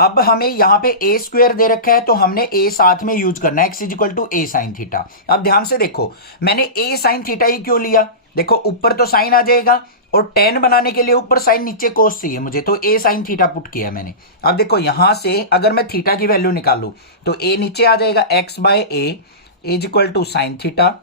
अब हमें यहां पे a स्क्वायर दे रखा है तो हमने a साथ में यूज करना है, x is equal to a sine theta. अब ध्यान से देखो, मैंने a साइन थीटा ही क्यों लिया, देखो ऊपर तो साइन आ जाएगा और 10 बनाने के लिए ऊपर साइन नीचे कोस चाहिए मुझे, तो a साइन थीटा पुट किया मैंने। अब देखो यहां से अगर मैं थीटा की वैल्यू निकालूं तो a नीचे आ जाएगा, x bye a is equal to sine theta,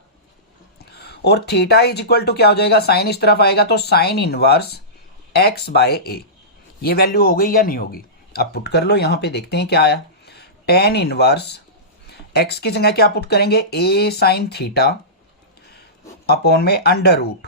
और थीटा इज इक्वल टू क्या हो जाएगा, साइन इस तरफ आएगा तो sine inverse x bye a। ये वैल्यू हो गई या नहीं होगी, अब पुट कर लो, यहां पे देखते हैं क्या आया। tan इनवर्स x की जगह क्या पुट करेंगे, a साइन थीटा अपॉन में अंडर रूट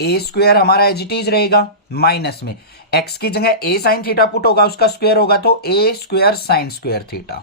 ए स्क्वेयर हमारा एज इट इज रहेगा, माइनस में x की जगह a साइन थीटा पुट होगा, उसका स्क्वायर होगा तो a square sine square theta.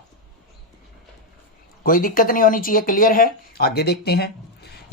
कोई दिक्कत नहीं होनी चाहिए, क्लियर है। आगे देखते हैं,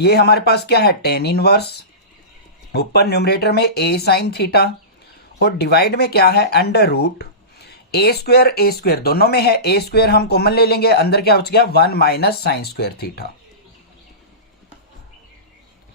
ये हमारे पास क्या है, tan इनवर्स, ऊपर न्यूमरेटर में a साइन थीटा और डिवाइड में क्या है, अंडर रूट a स्क्वायर दोनों में है, a स्क्वायर हम कॉमन ले लेंगे, अंदर क्या बच गया 1 माइनस साइन स्क्वायर थीटा।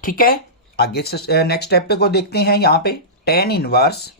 ठीक है, आगे नेक्स्ट स्टेप पे को देखते हैं। यहां पे tan इनवर्स,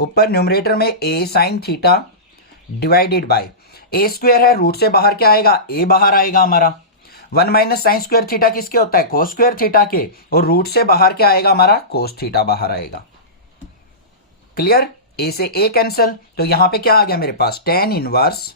ऊपर न्यूमरेटर में a sine theta divided bye a square है, रूट से बाहर क्या आएगा, a बाहर आएगा हमारा, 1 माइनस साइन स्क्वायर थीटा किसके होता है, कोस स्क्वायर थीटा के, और रूट से बाहर क्या आएगा हमारा, कोस थीटा बाहर आएगा। क्लियर, a से a कैंसिल, तो यहां पे क्या आ गया मेरे पास, tan inverse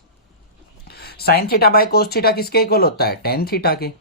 sine theta by cos theta किसके इक्वल होता है, tan थीटा के।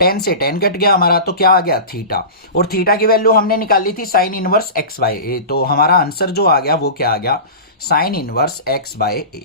10 से 10 कट गया हमारा तो क्या आ गया, थीटा, और थीटा की वैल्यू हमने निकाली थी साइन इनवर्स x बाय ए, तो हमारा आंसर जो आ गया वो क्या आ गया, sine inverse x by a.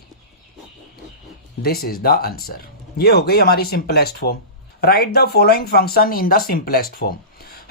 This is the answer. ये हो गई हमारी simplest form. Write the following function in the simplest form,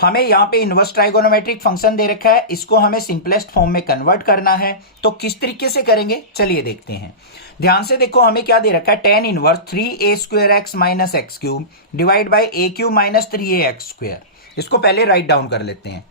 हमें यहाँ पे इनवर्स ट्राइगोनोमेट्रिक फंक्शन दे रखा है, इसको हमें सिंपलेस्ट फॉर्म में कन्वर्ट करना है। तो किस तरीके से करेंगे चलिए देखते हैं। ध्यान से देखो, हमें क्या दे रखा है, tan inverse 3a square x minus x cube divide by a cube minus 3a x square. इसको पहले राइट डाउन कर लेते हैं।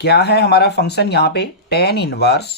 क्या है हमारा फंक्शन यहाँ पे, tan inverse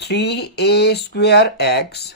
3a square x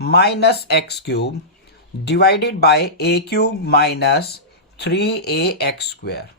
minus x cube divided by a cube minus 3a x square.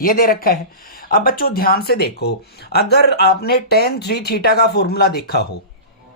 ये दे रखा है। अब बच्चों ध्यान से देखो, अगर आपने tan 3 थीटा का फॉर्मूला देखा हो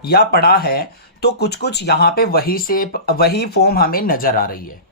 या पढ़ा है तो कुछ कुछ यहां पे वही से वही फॉर्म हमें नजर आ रही है।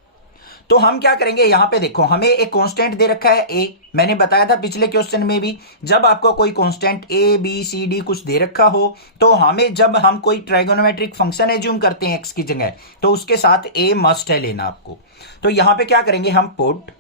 तो हम क्या करेंगे, यहां पे देखो हमें एक कांस्टेंट दे रखा है a। मैंने बताया था पिछले क्वेश्चन में भी, जब आपको कोई constant a b c d कुछ दे रखा हो तो हमें, जब हम कोई ट्राइगोनोमेट्रिक फंक्शन एज्यूम करते हैं x की जगह, तो उसके साथ a मस्ट है लेना आपको। तो यहां पे क्या करेंगे हम, put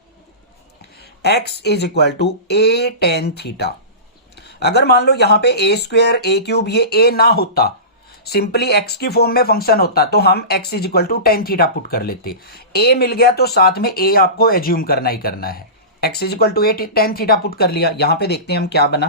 x is equal to a tan theta. अगर मान लो यहां पे a स्क्वायर a क्यूब ये a ना होता, सिंपली x की फॉर्म में फंक्शन होता, तो हम x is equal to tan theta put कर लेते। a मिल गया तो साथ में a आपको एज्यूम करना ही करना है। x is equal to a tan theta put कर लिया। यहां पे देखते हैं हम क्या बना,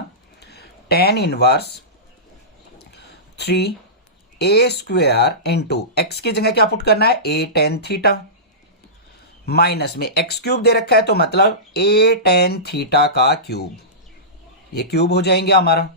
tan inverse 3a square into x की जगह क्या पुट करना है, a टेन थीटा, माइनस में x क्यूब दे रखा है तो मतलब a टेन थीटा का क्यूब। ये क्यूब हो जाएंगे हमारा,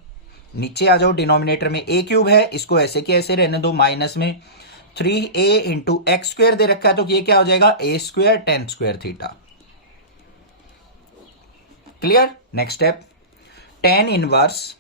नीचे आ जाओ, डिनोमिनेटर में a क्यूब है, इसको ऐसे के ऐसे रहने दो, माइनस में 3a इंटू एक्स स्क्वायर दे रखा है तो ये क्या हो जाएगा, a square ten square theta. Clear. Next step, tan inverse,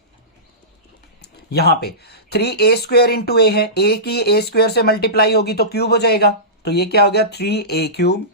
यहां पे 3a स्क्वायर इंटू a है, a की a स्क्वायर से मल्टीप्लाई होगी तो क्यूब हो जाएगा, तो ये क्या हो गया 3a cube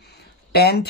ten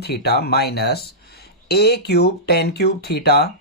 theta minus a cube ten cube theta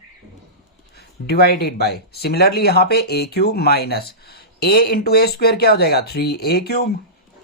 divided bye, similarly यहां पे a cube minus a into A square क्या हो जाएगा 3a cube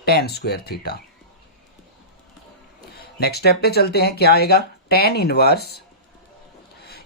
ten square theta. Next step पे चलते हैं, क्या आएगा, टेन इनवर्स,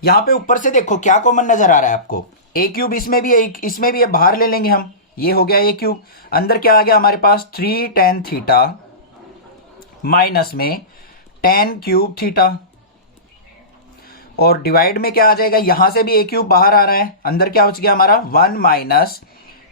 यहां पे ऊपर से देखो क्या कॉमन नजर आ रहा है आपको, a क्यूब इसमें भी है, इसमें भी है, बाहर ले लेंगे हम, ये हो गया a क्यूब, अंदर क्या आ गया हमारे पास 3 टेन थीटा माइनस में टेन क्यूब थीटा, और डिवाइड में क्या आ जाएगा, यहां से भी a क्यूब बाहर आ रहा है, अंदर क्या बच गया हमारा 1 minus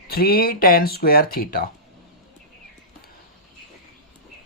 3 tan square theta.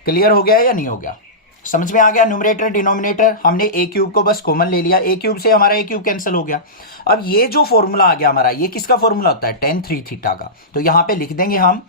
Clear हो गया या नहीं हो गया, समझ में आ गया। न्यूमरेटर डिनोमिनेटर हमने a क्यूब को बस कॉमन ले लिया, a क्यूब से हमारा a क्यूब कैंसिल हो गया। अब ये जो फॉर्मूला आ गया हमारा, ये किसका फॉर्मूला होता है, tan 3 थीटा का, तो यहां पे लिख देंगे हम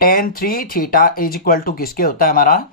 tan 3 theta is equal to किसके होता है हमारा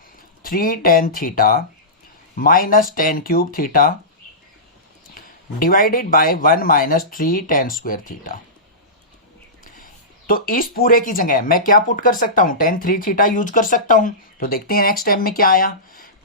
3 tan theta minus tan cube theta divided by 1 minus 3 tan square theta. तो इस पूरे की जगह मैं क्या पुट कर सकता हूं, tan 3 थीटा यूज कर सकता हूं। तो देखते हैं नेक्स्ट स्टेप में क्या आया,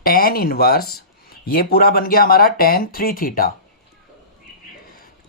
tan इनवर्स, ये पूरा बन गया हमारा tan 3 थीटा,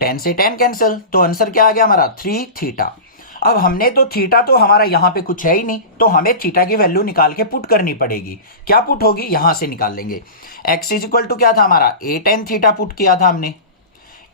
tan से tan कैंसिल, तो आंसर क्या आ गया हमारा 3 थीटा। अब हमने तो थीटा तो हमारा यहां पे कुछ है ही नहीं, तो हमें थीटा की वैल्यू निकाल के पुट करनी पड़ेगी। क्या पुट होगी, यहां से निकाल लेंगे। x इज इक्वल टू क्या था हमारा a tan थीटा पुट किया था हमने,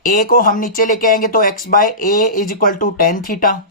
a को हम नीचे लेके आएंगे तो x bye a is equal to tan theta,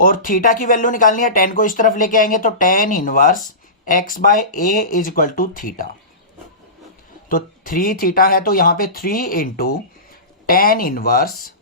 और थीटा की वैल्यू निकालनी है, टेन को इस तरफ लेके आएंगे तो tan inverse x bye a is equal to theta. तो 3 थीटा है तो यहां पे 3 into tan inverse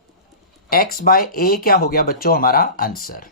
x bye a क्या हो गया बच्चों हमारा आंसर।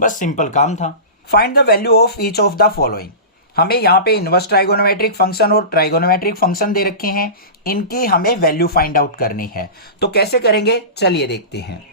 बस सिंपल काम था। Find the value of each of the following, हमें यहाँ पे इनवर्स ट्राइगोनोमेट्रिक फंक्शन और ट्राइगोनोमेट्रिक फंक्शन दे रखे हैं, इनकी हमें वैल्यू फाइंड आउट करनी है। तो कैसे करेंगे, चलिए देखते हैं।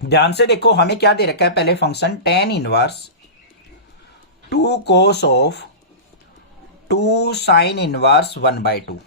ध्यान से देखो हमें क्या दे रखा है, पहले function tan inverse 2 cos of 2 sin inverse 1/2,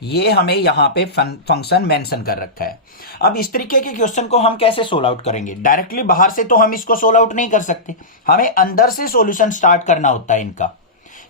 ये हमें यहां पे फंक्शन मेंशन कर रखा है। अब इस तरीके के क्वेश्चन को हम कैसे सोल्व आउट करेंगे, डायरेक्टली बाहर से तो हम इसको सोल्व आउट नहीं कर सकते, हमें अंदर से सॉल्यूशन स्टार्ट करना होता है इनका।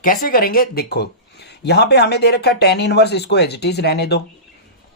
कैसे करेंगे, देखो यहां पे हमें दे रखा है tan इनवर्स, इसको एज इट इज रहने दो,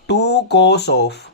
2 cos ऑफ,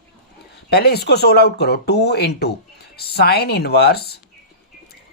पहले इसको सोल्व आउट करो, 2 इंटू साइन इनवर्स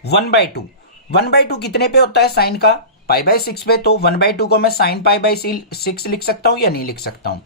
1/2, 1/2 कितने पे होता है साइन का, π/6 पे, तो 1/2 को मैं साइन π/6 लिख सकता हूं या नहीं लिख सकता हूं,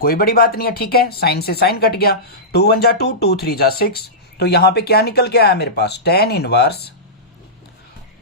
कोई बड़ी बात नहीं है, ठीक है, साइन से साइन कट गया, 2 1 जा 2, 2 3 जा 6, तो यहां पे क्या निकल के आया मेरे पास, tan inverse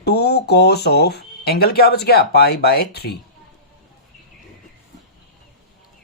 2 cos of, angle क्या बच गया π/3,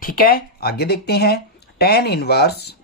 ठीक है। आगे देखते हैं, tan इनवर्स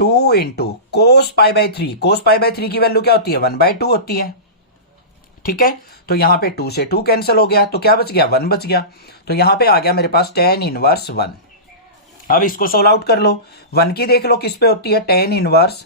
2 इंटू कोस π/3, कोस π/3 की वैल्यू क्या होती है 1/2 होती है, ठीक है। तो यहां पे 2 से 2 कैंसिल हो गया, तो क्या बच गया 1 बच गया, तो यहां पे आ गया मेरे पास tan इनवर्स 1। अब इसको सोल्व आउट कर लो, 1 की देख लो किस पे होती है, tan इनवर्स,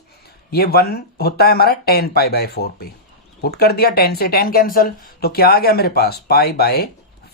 ये 1 होता है हमारा tan π/4 पे, पुट कर दिया, tan से tan कैंसिल, तो क्या आ गया मेरे पास π/4,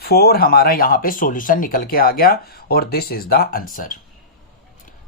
4 हमारा यहां पे सॉल्यूशन निकल के आ गया और दिस इज द आंसर।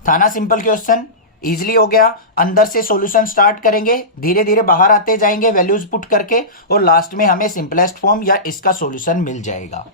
था ना सिंपल क्वेश्चन, इजिली हो गया। अंदर से सॉल्यूशन स्टार्ट करेंगे, धीरे धीरे बाहर आते जाएंगे वैल्यूज पुट करके और लास्ट में हमें सिंपलेस्ट फॉर्म या इसका सॉल्यूशन मिल जाएगा।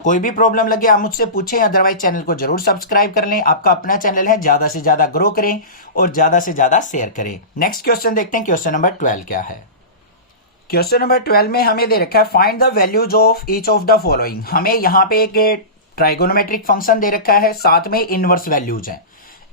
कोई भी प्रॉब्लम लगे आप मुझसे पूछें, अदरवाइज चैनल को जरूर सब्सक्राइब कर लें। आपका अपना चैनल है, ज्यादा से ज्यादा ग्रो करें और ज्यादा से ज्यादा शेयर करें। नेक्स्ट क्वेश्चन देखते हैं, क्वेश्चन नंबर 12 क्या है। क्वेश्चन नंबर 12 में हमें दे रखा है find the values of each of the following. हमें यहाँ पे एक ट्राइगोनोमेट्रिक फंक्शन दे रखा है, साथ में इनवर्स वैल्यूज हैं,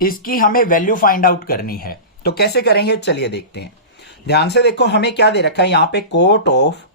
इसकी हमें वैल्यू फाइंड आउट करनी है। तो कैसे करेंगे चलिए देखते हैं। ध्यान से देखो हमें क्या दे रखा है यहाँ पे, cot of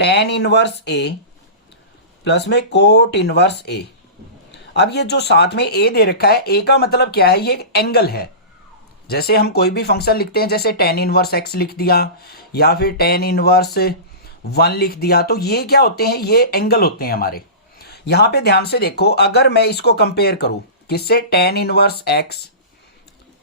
tan inverse a plus में कोट इनवर्स ए। अब ये जो साथ में ए दे रखा है, ए का मतलब क्या है, ये एक एंगल है। जैसे हम कोई भी फंक्शन लिखते हैं, जैसे tan इनवर्स x लिख दिया या फिर tan इनवर्स 1 लिख दिया, तो ये क्या होते हैं, ये एंगल होते हैं हमारे। यहां पे ध्यान से देखो, अगर मैं इसको कंपेयर करूं किससे, tan इनवर्स x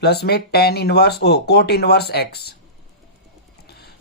प्लस में tan inverse cot inverse x,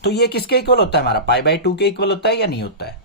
तो ये किसके इक्वल होता है, हमारा π/2 के इक्वल होता है या नहीं होता है।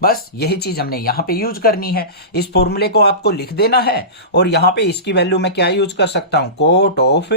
बस यही चीज हमने यहां पे यूज करनी है। इस फॉर्मूले को आपको लिख देना है और यहां पे इसकी वैल्यू मैं क्या यूज कर सकता हूं, कोट ऑफ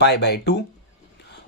π/2,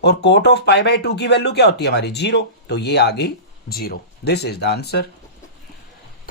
और कोट ऑफ π/2 की वैल्यू क्या होती है हमारी 0, तो ये आ गई 0। This is the answer.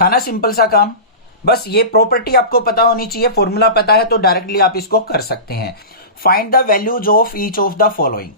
था ना सिंपल सा काम। बस ये प्रॉपर्टी आपको पता होनी चाहिए, फॉर्मूला पता है तो डायरेक्टली आप इसको कर सकते हैं। Find the values of each of the following.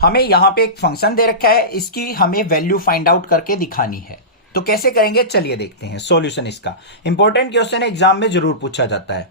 हमें यहां पे एक फंक्शन दे रखा है, इसकी हमें वैल्यू फाइंड आउट करके दिखानी है। तो कैसे करेंगे चलिए देखते हैं सॉल्यूशन इसका। इंपॉर्टेंट क्वेश्चन एग्जाम में जरूर पूछा जाता है।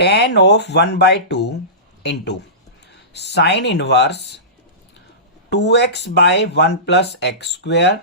tan of 1/2 into sine inverse 2x/1 plus x square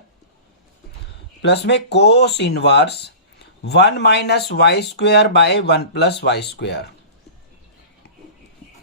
plus में cos inverse 1 minus y square by 1 plus y square.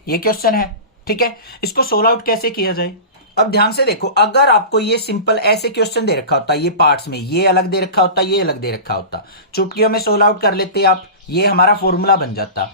ये क्वेश्चन है, ठीक है। इसको सोल्व आउट कैसे किया जाए। अब ध्यान से देखो, अगर आपको ये सिंपल ऐसे क्वेश्चन दे रखा होता, ये पार्ट्स में ये अलग दे रखा होता, ये अलग दे रखा होता, चुटकियों में सोल्व आउट कर लेते आप, ये हमारा फॉर्मूला बन जाता।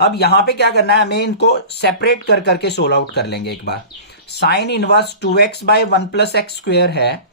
अब यहां पे क्या करना है, हमें इनको सेपरेट कर करके सोल्व आउट कर लेंगे एक बार। Sine inverse 2x/1 plus x square है,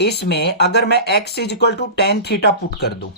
इसमें अगर मैं x is equal to tan theta put कर दूं,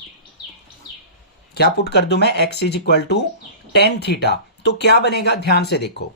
क्या पुट कर दूं मैं, x is equal to tan theta, तो क्या बनेगा, ध्यान से देखो,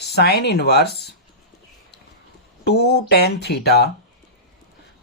sine inverse 2 tan theta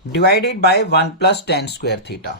divided by 1 plus tan square theta.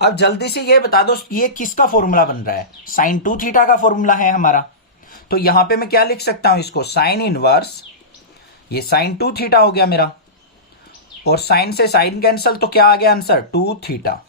अब जल्दी से ये बता दो ये किसका फॉर्मूला बन रहा है, साइन 2 थीटा का फॉर्मूला है हमारा। तो यहां पे मैं क्या लिख सकता हूं इसको, साइन इनवर्स, ये साइन 2 थीटा हो गया मेरा, और साइन से साइन कैंसल, तो क्या आ गया आंसर 2 थीटा।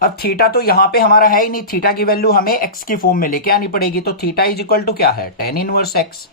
अब थीटा तो यहां पे हमारा है ही नहीं, थीटा की वैल्यू हमें एक्स की फॉर्म में लेके आनी पड़ेगी, तो थीटा इज इक्वल टू क्या है, tan इनवर्स एक्स।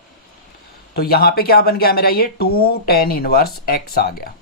तो यहां पे क्या बन गया मेरा, ये 2 tan इनवर्स एक्स आ गया।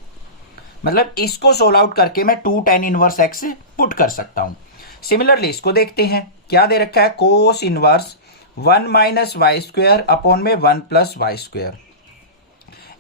मतलब इसको सोल्व आउट करके मैं 2 tan इनवर्स एक्स पुट कर सकता हूं। सिमिलरली इसको देखते हैं, क्या दे रखा है, cos inverse 1 minus y square upon में 1 प्लस वाई स्क्वेयर।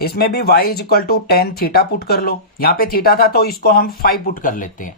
इसमें भी y is equal to tan theta put कर लो, यहां पे थीटा था तो इसको हम फाई पुट कर लेते हैं।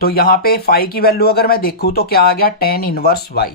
तो यहां पे फाई की वैल्यू अगर मैं देखूं तो क्या आ गया, tan इनवर्स y,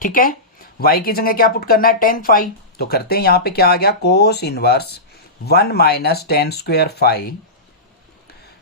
ठीक है। y की जगह क्या पुट करना है, tan फाई, तो करते हैं, यहां पे क्या आ गया, cos inverse 1 minus tan square phi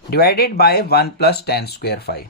divided by 1 plus tan square phi.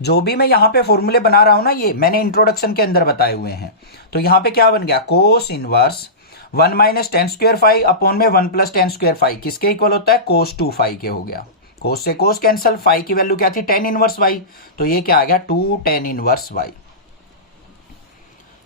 जो भी मैं यहां पे फॉर्मूले बना रहा हूं ना, ये मैंने इंट्रोडक्शन के अंदर बताए हुए हैं। तो यहां पे क्या बन गया, cos inverse 1 minus tan square phi upon में 1 प्लस tan स्क्वेयर फाई किसके इक्वल होता है, कोस 2 फाई के हो गया। कोस से कोस कैंसल, फाई की वैल्यू क्या थी, tan इनवर्स y, तो ये क्या आ गया 2 tan इनवर्स y।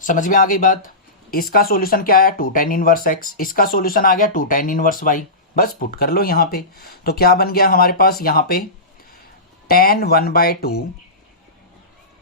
समझ में आ गई बात। इसका सॉल्यूशन क्या आया, 2 tan इनवर्स x, इसका सॉल्यूशन आ गया 2 tan इनवर्स y। बस पुट कर लो यहां पे, तो क्या बन गया हमारे पास यहां पे tan 1/2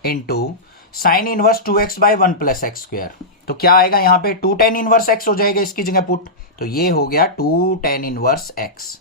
into sine inverse 2x/1 plus x square. तो क्या आएगा यहां पे, 2 tan इनवर्स x हो जाएगा इसकी जगह पुट, तो ये हो गया 2 tan इनवर्स x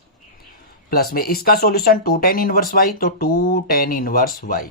प्लस में इसका सॉल्यूशन 2 tan इनवर्स y, तो 2 tan इनवर्स y।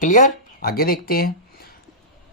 क्लियर, आगे देखते हैं।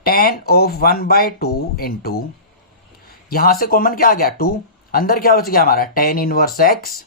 tan ऑफ 1/2 इंटू, यहां से कॉमन क्या आ गया 2, अंदर क्या बच गया हमारा tan इनवर्स x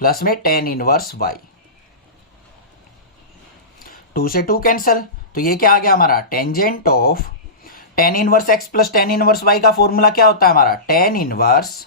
प्लस में tan इनवर्स y। 2 से 2 कैंसल, तो ये क्या आ गया हमारा, tangent of tan inverse x plus tan inverse y का फॉर्मूला क्या होता है हमारा, tan inverse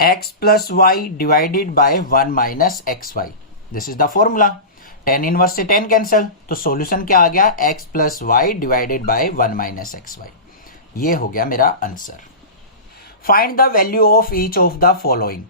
x plus y divided by 1 minus x y. This is the formula. Tan inverse से टेन कैंसिल, तो सॉल्यूशन क्या आ गया, x plus y divided by 1 minus x y. ये हो गया मेरा answer. Find the value of each of the following.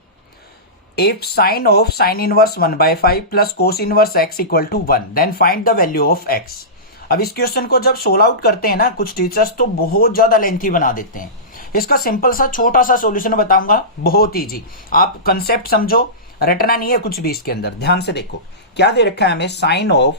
If sine of sine inverse 1/5 plus cos inverse x equal to 1, then find the value of x। अब इस question को जब solve out करते हैं ना, कुछ टीचर्स तो बहुत ज्यादा लेंथी बना देते हैं। इसका सिंपल सा छोटा सा सॉल्यूशन बताऊंगा, बहुत इजी। आप कंसेप्ट समझो, रटना नहीं है कुछ भी इसके अंदर। ध्यान से देखो क्या दे रखा है हमें, sine of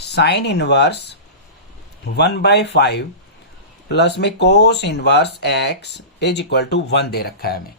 sine inverse 1/5 plus में cos inverse x is equal to 1 दे रखा है हमें।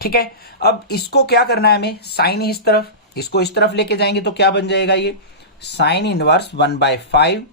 ठीक है, अब इसको क्या करना है हमें, साइन इस तरफ, इसको इस तरफ लेके जाएंगे तो क्या बन जाएगा, ये साइन इनवर्स 1/5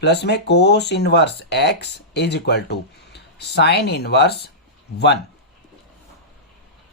प्लस में cos inverse x is equal to sine inverse 1।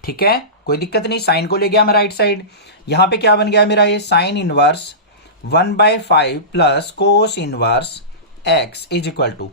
ठीक है, कोई दिक्कत नहीं, साइन को ले गया मैं राइट साइड। यहां पे क्या बन गया मेरा, ये sine inverse 1/5 plus cos inverse x is equal to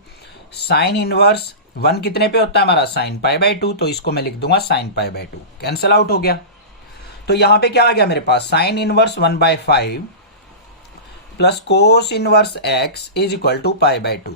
sine inverse 1 कितने पे होता है हमारा, साइन π/2, तो इसको मैं लिख दूंगा साइन π/2। कैंसिल आउट हो गया। तो यहां पे क्या आ गया मेरे पास, sine inverse 1/5 plus cos inverse x is equal to π/2।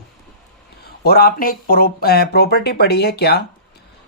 और आपने एक प्रॉपर्टी पढ़ी है क्या,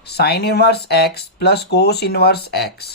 sine inverse x plus cos inverse x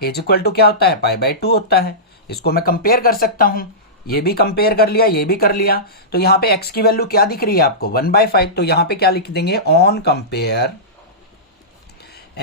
is equal to क्या होता है, π/2 होता है। इसको मैं कंपेयर कर सकता हूं, ये भी कंपेयर कर लिया, ये भी कर लिया। तो यहां पे x की वैल्यू क्या दिख रही है आपको, 1/5, तो यहां पे क्या लिख देंगे, on compare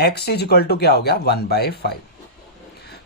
x is equal to क्या हो गया, 1/5।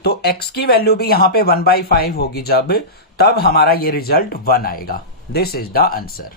तो x की वैल्यू भी यहां पे 1/5 होगी जब, तब हमारा ये रिजल्ट 1 आएगा। This is the answer.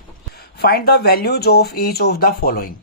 Find the values of each of the following.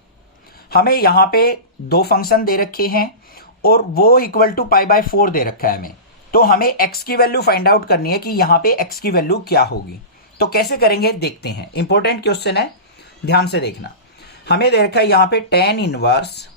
हमें यहां पे दो फंक्शन दे रखे हैं और वो इक्वल टू π/4 दे रखा है हमें। तो हमें x की वैल्यू फाइंड आउट करनी है कि यहां पे x की वैल्यू क्या होगी। तो कैसे करेंगे देखते हैं, इंपॉर्टेंट क्वेश्चन है, ध्यान से देखना। हमें दे रखा है यहां पे tan inverse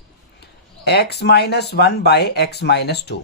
x minus 1 by x minus 2,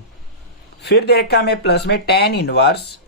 फिर दे रखा है हमें प्लस में tan inverse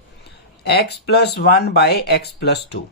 x plus 1 by x plus 2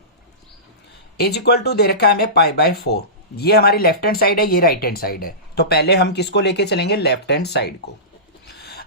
is equal to दे रखा है हमें π/4। ये हमारी लेफ्ट हैंड साइड है, ये राइट हैंड साइड है। तो पहले हम किसको लेके चलेंगे, लेफ्ट हैंड साइड को।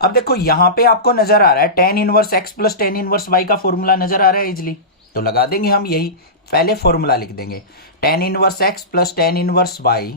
अब देखो यहां पे आपको नजर आ रहा है tan inverse x plus tan inverse y का फॉर्मूला नजर आ रहा है इजिली, तो लगा देंगे हम यही, पहले फॉर्मूला लिख देंगे। tan inverse x plus tan inverse y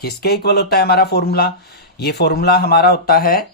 किसके इक्वल होता है हमारा फॉर्मूला, ये फॉर्मूला हमारा होता है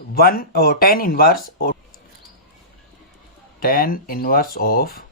tan इनवर्स ऑफ,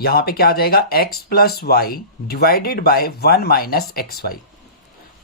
यहां पे क्या आ जाएगा, x plus y divided by 1 minus x y.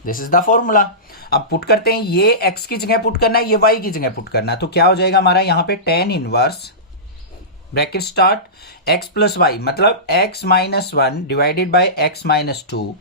This is the formula. अब पुट करते हैं, ये x की जगह पुट करना है, ये y की जगह पुट करना है। तो क्या हो जाएगा हमारा यहां पे tan inverse bracket start x plus y, मतलब x minus 1 divided by x minus 2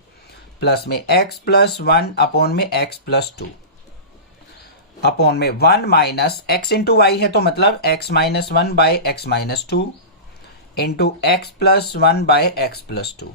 plus में x प्लस 1 अपॉन में x प्लस 2 अपॉन में 1 माइनस x इंटू वाई है, तो मतलब x minus 1 by x minus 2 into x plus 1 by x plus 2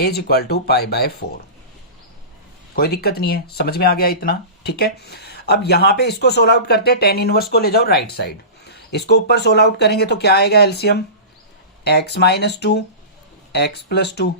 is equal to π/4। कोई दिक्कत नहीं है, समझ में आ गया इतना, ठीक है। अब यहां पे इसको सोल्व आउट करते हैं, tan इनवर्स को ले जाओ राइट साइड, इसको ऊपर सोल्व आउट करेंगे तो क्या आएगा LCM, x minus 2 x plus 2,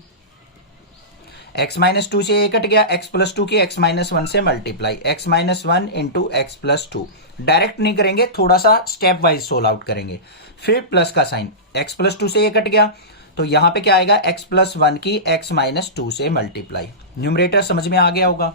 x minus 2 से ये कट गया, x प्लस 2 की x माइनस 1 से multiply, x minus 1 into x plus 2। Direct नहीं करेंगे, थोड़ा सा स्टेप वाइज सोल्व आउट करेंगे। फिर प्लस का साइन, x प्लस 2 से ये कट गया, तो यहां पे क्या आएगा, x प्लस 1 की x माइनस 2 से मल्टीप्लाई। न्यूमरेटर समझ में आ गया होगा।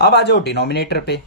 अब आ जाओ डिनोमिनेटर पे।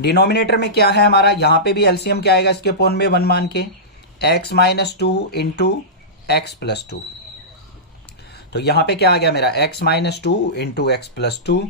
डिनोमिनेटर में क्या है हमारा, यहां पे भी एलसीएम क्या आएगा, इसके अपॉन में 1 मान के x minus 2 into x plus 2। तो यहां पे क्या आ गया मेरा, x minus 2 into x plus 2,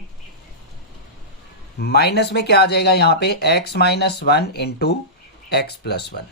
minus में क्या आ जाएगा यहां पे, x minus 1 into x plus 1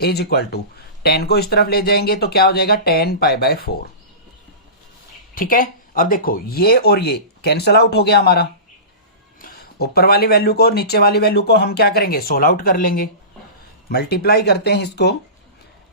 is equal to 10 को इस तरफ ले जाएंगे तो क्या हो जाएगा, tan π/4। ठीक है, अब देखो ये और ये कैंसल आउट हो गया हमारा। ऊपर वाली वैल्यू को नीचे वाली वैल्यू को हम क्या करेंगे, सोल्व आउट कर लेंगे। मल्टीप्लाई करते हैं इसको,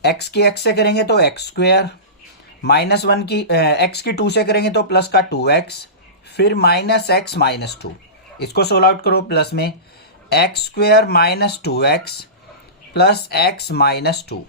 x की x से करेंगे तो x स्क्वायर, माइनस 1 की x की 2 से करेंगे तो प्लस का 2x, फिर माइनस x माइनस 2, इसको सोल्व आउट करो, प्लस में x square minus 2x plus x minus 2।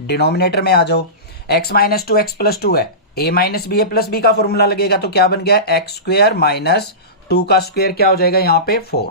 Denominator में आ जाओ, x माइनस 2 x प्लस 2 है, a minus b a plus b का फॉर्मूला लगेगा, तो क्या बन गया, x स्क्वायर माइनस 2 का स्क्वायर क्या हो जाएगा यहाँ पे 4,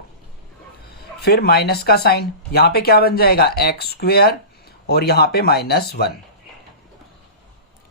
फिर माइनस का साइन, यहाँ पे क्या बन जाएगा एक्स स्क्वायर और यहाँ पे -1,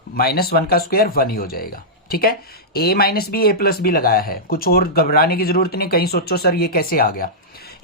-1 का स्क्वायर 1 ही हो जाएगा। ठीक है, a minus b a plus b लगाया है, कुछ और घबराने की जरूरत नहीं। कहीं सोचो सर ये कैसे आ गया,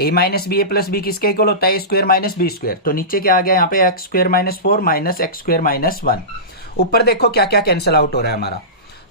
a minus b a plus b किसके इक्वल होता है, a square minus b square. तो नीचे क्या आ गया यहाँ पे x square -4 minus x square -1। ऊपर देखो क्या क्या कैंसिल आउट हो रहा है हमारा,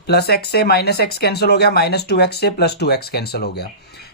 प्लस एक्स से माइनस एक्स कैंसिल हो गया, -2x से +2x कैंसिल हो गया,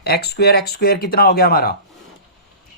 एक्स स्क्वायर कितना हो गया हमारा,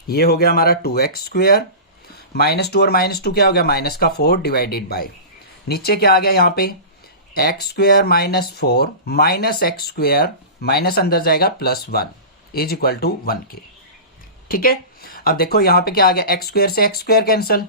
ये हो गया हमारा 2x स्क्वायर, -2 और -2 क्या हो गया, माइनस का 4 डिवाइडेड बाय, नीचे क्या आ गया यहाँ पे x square -4 minus x square minus अंदर जाएगा +1 इज इक्वल टू 1 के। ठीक है, अब देखो यहाँ पे क्या आ गया, एक्स स्क्वायर से एक्स स्क्वायर कैंसिल,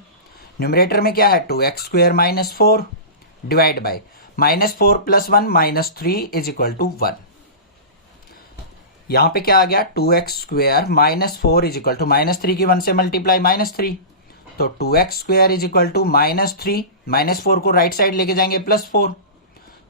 न्यूमरेटर में क्या है 2x square -4 divide by -4 + 1 -3 is equal to 1। यहाँ पे क्या आ गया 2x square -4 is equal to -3 की 1 से मल्टीप्लाई -3, तो 2x square is equal to -3, -4 को राइट साइड लेके जाएंगे +4,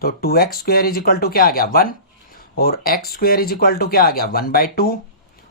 तो 2x square is equal to क्या आ गया 1, और x square is equal to क्या आ गया 1/2,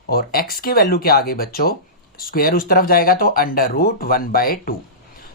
और x की वैल्यू क्या आ गई बच्चों, स्क्वायर उस तरफ जाएगा तो √1/2,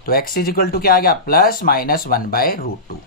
तो x इज इक्वल टू क्या आ गया +-1/√2।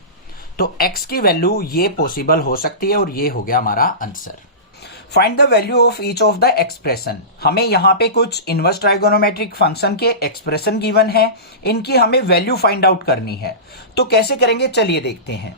तो x की वैल्यू ये पॉसिबल हो सकती है और ये हो गया हमारा answer. Find the value of each of the expression. हमें यहाँ पे कुछ इनवर्स ट्राइगोनोमेट्रिक फंक्शन के एक्सप्रेशन गिवन है, इनकी हमें वैल्यू फाइंड आउट करनी है। तो कैसे करेंगे चलिए देखते हैं,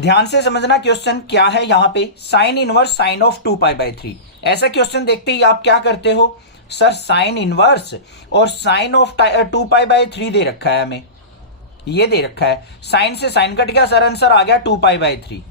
ध्यान से समझना क्वेश्चन क्या है। यहाँ पे साइन इनवर्स साइन ऑफ 2π/3, ऐसा क्वेश्चन देखते ही आप क्या करते हो, सर साइन इनवर्स और साइन ऑफ 2π/3 दे रखा है हमें, ये दे रखा है, साइन से साइन कट गया सर, आंसर आ गया 2π/3।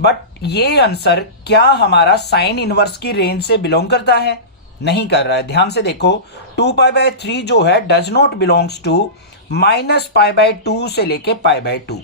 बट ये आंसर क्या हमारा साइन इनवर्स की रेंज से बिलोंग करता है, नहीं कर रहा है। ध्यान से देखो 2π/3 जो है डज नॉट बिलोंग्स टू -π/2 से लेके π/2,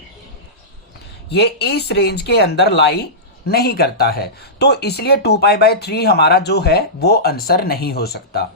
ये इस रेंज के अंदर लाई नहीं करता है, तो इसलिए 2π/3 हमारा जो है वो आंसर नहीं हो सकता।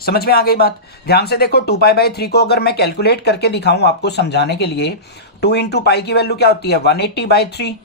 समझ में आ गई बात, ध्यान से देखो 2π/3 को अगर मैं कैलकुलेट करके दिखाऊं आपको समझाने के लिए, 2 × π की वैल्यू क्या होती है 180/3,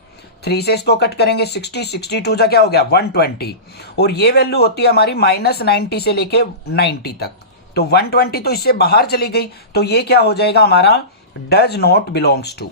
3 से इसको कट करेंगे 60, 62 जा क्या हो गया 120, और ये वैल्यू होती है हमारी -90 से लेके 90 तक, तो 120 तो इससे बाहर चली गई, तो ये क्या हो जाएगा हमारा डज नॉट बिलोंग्स टू।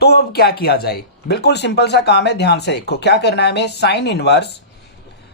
तो अब क्या किया जाए, बिल्कुल सिंपल सा काम है, ध्यान से देखो क्या करना है हमें, साइन इनवर्स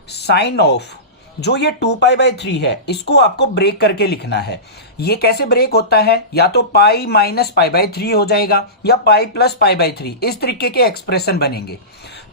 साइन ऑफ जो ये 2π/3 है इसको आपको ब्रेक करके लिखना है। ये कैसे ब्रेक होता है, या तो पाई -π/3 हो जाएगा या पाई + π/3, इस तरीके के एक्सप्रेशन बनेंगे।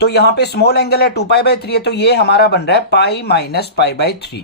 तो यहां पे स्मॉल एंगल है 2π/3 है, तो ये हमारा बन रहा है पाई -π/3।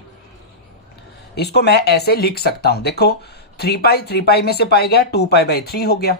इसको मैं ऐसे लिख सकता हूं, देखो 3π में से पाई गया 2π/3 हो गया,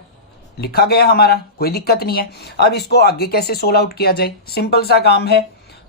लिखा गया हमारा, कोई दिक्कत नहीं है। अब इसको आगे कैसे सोल्व आउट किया जाए, सिंपल सा काम है,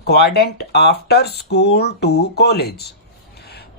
quadrant after school to college.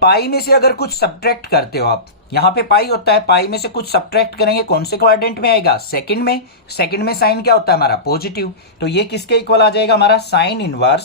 Pi में से अगर कुछ सब्ट्रैक्ट करते हो आप, यहां पे पाई होता है, पाई में से कुछ सब्ट्रैक्ट करेंगे कौन से क्वाड्रेंट में आएगा, सेकंड में। सेकंड में साइन क्या होता है हमारा पॉजिटिव, तो ये किसके इक्वल आ जाएगा हमारा साइन इनवर्स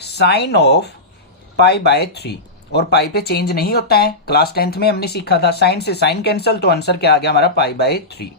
साइन ऑफ π/3, और पाई पे चेंज नहीं होता है, क्लास 10th में हमने सीखा था, साइन से साइन कैंसिल, तो आंसर क्या आ गया हमारा π/3,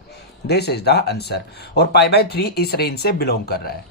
दिस इज द आंसर। और π/3 इस रेंज से बिलोंग कर रहा है।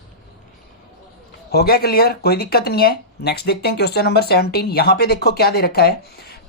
हो गया क्लियर, कोई दिक्कत नहीं है। नेक्स्ट देखते हैं क्वेश्चन नंबर 17। यहां पे देखो क्या दे रखा है,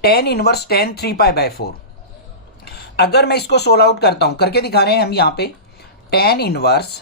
tan इनवर्स tan 3π/4। अगर मैं इसको सोल्व आउट करता हूं, करके दिखा रहे हैं हम यहाँ पे, tan इनवर्स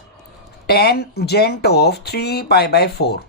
टेंजेंट ऑफ 3π/4,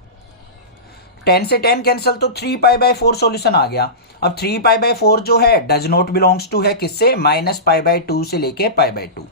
10 से 10 कैंसिल, तो 3π/4 सॉल्यूशन आ गया। अब 3π/4 जो है डज नॉट बिलोंग्स टू है किससे, -π/2 से लेके π/2,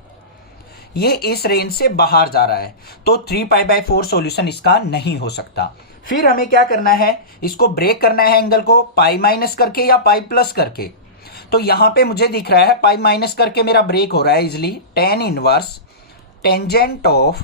ये इस रेंज से बाहर जा रहा है, तो 3π/4 सॉल्यूशन इसका नहीं हो सकता। फिर हमें क्या करना है, इसको ब्रेक करना है एंगल को, पाई माइनस करके या पाई प्लस करके। तो यहां पे मुझे दिख रहा है पाई माइनस करके मेरा ब्रेक हो रहा है easily, tan inverse tangent of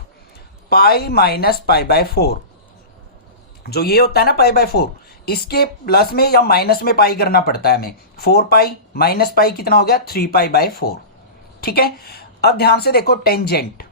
pi -π/4, जो ये होता है ना π/4, इसके प्लस में या माइनस में पाई करना पड़ता है हमें, 4π माइनस पाई कितना हो गया 3π/4। ठीक है, अब ध्यान से देखो टेंजेंट,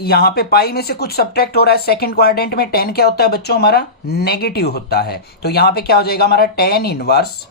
यहां पे पाई में से कुछ सब्ट्रैक्ट हो रहा है, सेकंड क्वाड्रेंट में tan क्या होता है बच्चों हमारा नेगेटिव होता है, तो यहां पे क्या हो जाएगा हमारा tan इनवर्स,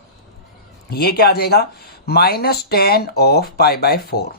ये क्या आ जाएगा -tan ऑफ π/4।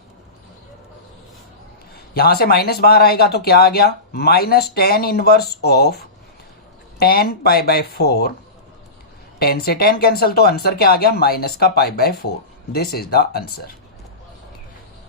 यहां से माइनस बाहर आएगा तो क्या आ गया -tan inverse of 10 pi by 4, 10 से 10 कैंसिल, तो आंसर क्या आ गया, माइनस का pi by 4। This is the answer.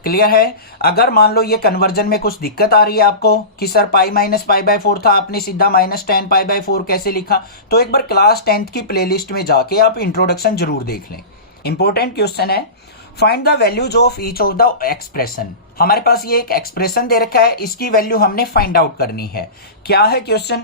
Clear है? अगर मान लो ये कन्वर्जन में कुछ दिक्कत आ रही है आपको कि sir pi minus pi by 4 था, आपने सीधा माइनस 10 पाई बाय 4 कैसे लिखा, तो एक बार क्लास 10th की प्लेलिस्ट में जाके आप इंट्रोडक्शन जरूर देख लें। इंपॉर्टेंट क्वेश्चन है। Find the values of each of the expression. हमारे पास ये एक एक्सप्रेशन दे रखा है, इसकी वैल्यू हमने फाइंड आउट करनी है। क्या है question?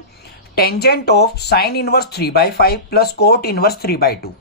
Tangent of sine inverse 3/5 plus cot inverse 3/2,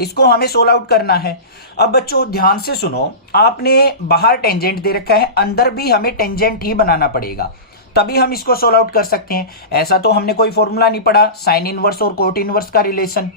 इसको हमें सोल्व आउट करना है। अब बच्चों ध्यान से सुनो, आपने बाहर टेंजेंट दे रखा है, अंदर भी हमें टेंजेंट ही बनाना पड़ेगा, तभी हम इसको सोल्व आउट कर सकते हैं। ऐसा तो हमने कोई फॉर्मूला नहीं पढ़ा साइन इनवर्स और कोट इनवर्स का रिलेशन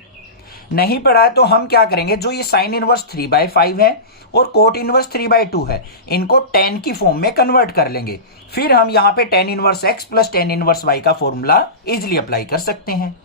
नहीं पढ़ा है, तो हम क्या करेंगे, जो ये साइन इनवर्स 3/5 है और कोट इनवर्स 3/2 है, इनको tan की फॉर्म में कन्वर्ट कर लेंगे। फिर हम यहाँ पे tan inverse x plus tan inverse y का फॉर्मूला इजिली अप्लाई कर सकते हैं।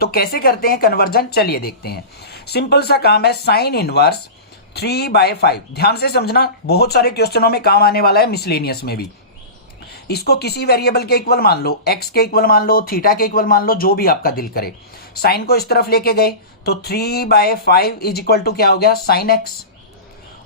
तो कैसे करते हैं कन्वर्जन, चलिए देखते हैं। सिंपल सा काम है, साइन इनवर्स 3/5, ध्यान से समझना, बहुत सारे क्वेश्चनों में काम आने वाला है, मिसलेनियस में भी। इसको किसी वेरिएबल के इक्वल मान लो, x के इक्वल मान लो, थीटा के इक्वल मान लो, जो भी आपका दिल करे। साइन को इस तरफ लेके गए तो 3/5 इज इक्वल टू क्या हो गया, साइन x।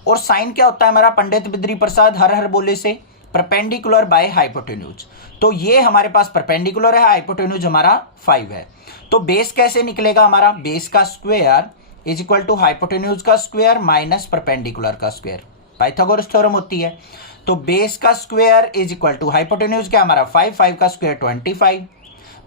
और साइन क्या होता है हमारा, पंडित बिद्री प्रसाद हर हर बोले से, परपेंडिकुलर बाय हाइपोटेन्यूज। तो ये हमारे पास परपेंडिकुलर है, हाइपोटेन्यूज हमारा 5 है। तो बेस कैसे निकलेगा हमारा, बेस का square is equal to hypotenuse का स्क्वायर माइनस परपेंडिकुलर का स्क्वायर, पाइथागोरस थ्योरम होती है। तो बेस का square is equal to hypotenuse क्या हमारा 5, 5 का स्क्वायर 25,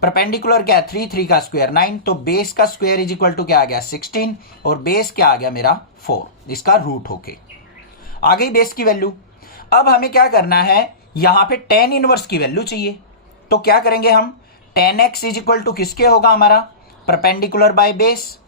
परपेंडिकुलर क्या है 3, 3 का स्क्वायर 9, तो बेस का स्क्वायर इज इक्वल टू क्या आ गया 16, और बेस क्या आ गया मेरा 4, इसका रूट होके आ गई बेस की वैल्यू। अब हमें क्या करना है, यहां पे tan इनवर्स की वैल्यू चाहिए, तो क्या करेंगे हम, tan x is equal to किसके होगा हमारा, परपेंडिकुलर बाय बेस।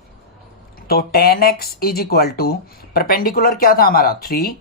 तो tan x is equal to perpendicular क्या था हमारा 3,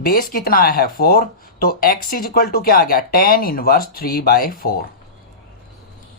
बेस कितना आया है 4, तो x इज इक्वल टू क्या आ गया tan इनवर्स 3/4।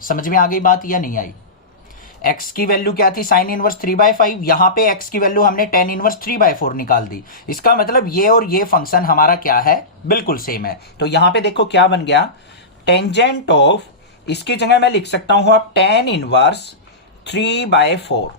समझ में आ गई बात या नहीं आई? x की वैल्यू क्या थी, साइन इनवर्स 3/5, यहां पे x की वैल्यू हमने tan इनवर्स 3/4 निकाल दी। इसका मतलब ये और ये फंक्शन हमारा क्या है, बिल्कुल सेम है। तो यहां पे देखो क्या बन गया, टेंजेंट ऑफ, इसकी जगह मैं लिख सकता हूं अब tan इनवर्स 3/4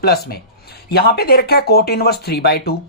प्लस में यहां पे दे रखा है कोट इनवर्स 3/2,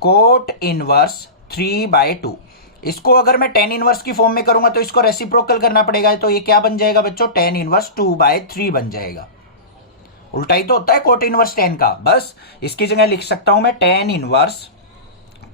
कोट इनवर्स 3/2। इसको अगर मैं tan इनवर्स की फॉर्म में करूंगा तो इसको रेसिप्रोकल करना पड़ेगा, तो ये क्या बन जाएगा बच्चों, tan इनवर्स 2/3 बन जाएगा। उल्टा ही तो होता है कोट इनवर्स tan का, बस इसकी जगह लिख सकता हूं मैं tan इनवर्स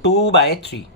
2/3।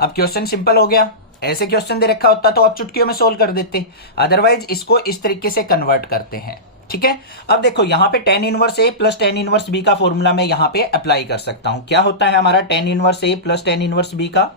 अब क्वेश्चन सिंपल हो गया। ऐसे क्वेश्चन दे रखा होता तो आप चुटकियों में सोल्व कर देते, अदरवाइज इसको इस तरीके से कन्वर्ट करते हैं। ठीक है, अब देखो यहां पे tan inverse a plus tan inverse b का फॉर्मूला मैं यहां पे अप्लाई कर सकता हूं। क्या होता है हमारा tan inverse a plus tan inverse b का,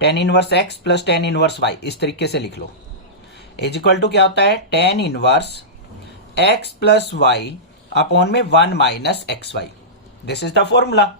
tan inverse x plus tan inverse y, इस तरीके से लिख लो। इज इक्वल टू क्या होता है, tan inverse x plus y upon में 1 minus xy। This is the formula.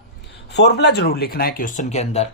Formula जरूर लिखना है क्वेश्चन के अंदर।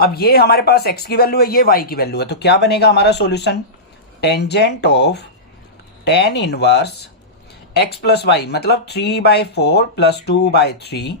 अब ये हमारे पास x की वैल्यू है, ये y की वैल्यू है, तो क्या बनेगा हमारा solution, tangent of tan inverse x plus y मतलब 3/4 प्लस 2/3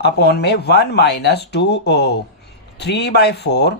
अपॉन में 1 माइनस 3/4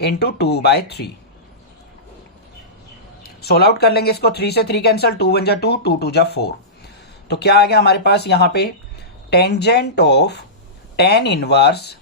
इंटू 2/3। सोल्व आउट कर लेंगे इसको, 3 से 3 कैंसिल, 2 1 जा 2, 2 2 जा 4। तो क्या आ गया हमारे पास यहां पे, टेंजेंट ऑफ tan इनवर्स,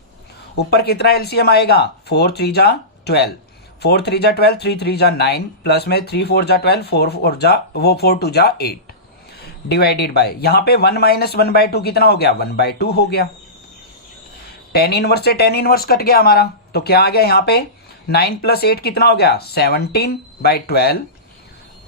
ऊपर कितना एलसीएम आएगा, 4 3 जा 12, 4 3 जा 12, 3 3 जा 9, प्लस में 3 4 जा 12, 4 4 जा 4 2 जा 8, डिवाइडेड बाय यहां पे 1 माइनस 1/2 कितना हो गया, 1/2 हो गया। tan इनवर्स से tan इनवर्स कट गया हमारा, तो क्या आ गया यहाँ पे, 9 प्लस 8 कितना हो गया, 17/12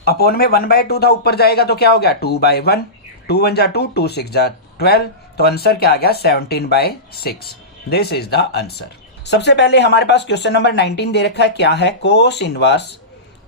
अपॉन में 1/2 था, ऊपर जाएगा तो क्या हो गया 2/1, 2 1 जा 2, 2 6 जा 12, तो आंसर क्या आ गया 17/6। This is the answer. सबसे पहले हमारे पास क्वेश्चन नंबर 19 दे रखा है, क्या है, कोस इनवर्स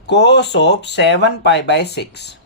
कोस ऑफ 7π/6,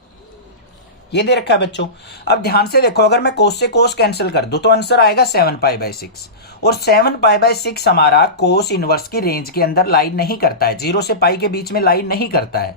ये दे रखा है बच्चों। अब ध्यान से देखो, अगर मैं कोस से कोस कैंसिल कर दूं तो आंसर आएगा 7π/6, और 7π/6 हमारा कोस इनवर्स की रेंज के अंदर लाइन नहीं करता है, 0 से पाई के बीच में लाइन नहीं करता है।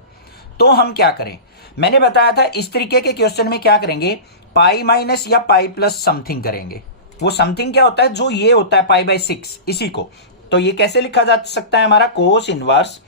तो हम क्या करें, मैंने बताया था इस तरीके के क्वेश्चन में क्या करेंगे, पाई माइनस या पाई प्लस समथिंग करेंगे। वो समथिंग क्या होता है, जो ये होता है π/6, इसी को। तो ये कैसे लिखा जा सकता है हमारा, कोस इनवर्स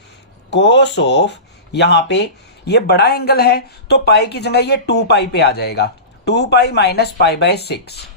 कोस ऑफ, यहां पे ये बड़ा एंगल है तो पाई की जगह ये 2 पाई पे आ जाएगा, 2 pi minus pi by 6,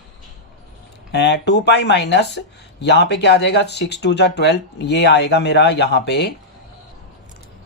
2 pi minus यहां पे क्या आ जाएगा 6 2 जा 12, ये आएगा मेरा यहां पे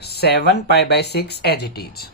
7 pi by 6 as it is.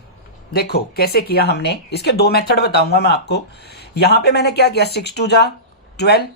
देखो कैसे किया हमने, इसके दो मेथड बताऊंगा मैं आपको। यहां पे मैंने क्या किया 6 2 जा 12,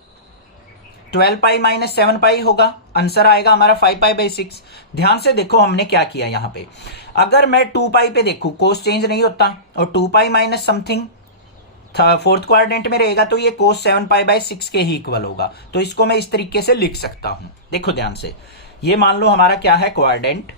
12 पाई माइनस 7 पाई होगा, आंसर आएगा हमारा 5 पाई बाई 6। ध्यान से देखो हमने क्या किया यहां पे, अगर मैं 2 पाई पे देखूं कोस चेंज नहीं होता और 2 pi minus something fourth quadrant में रहेगा तो ये कोस 7 पाई बाई 6 के ही इक्वल होगा। तो इसको मैं इस तरीके से लिख सकता हूं। देखो ध्यान से, ये मान लो हमारा क्या है क्वाड्रेंट,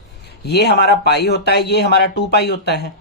ये हमारा पाई होता है, ये हमारा 2 पाई होता है।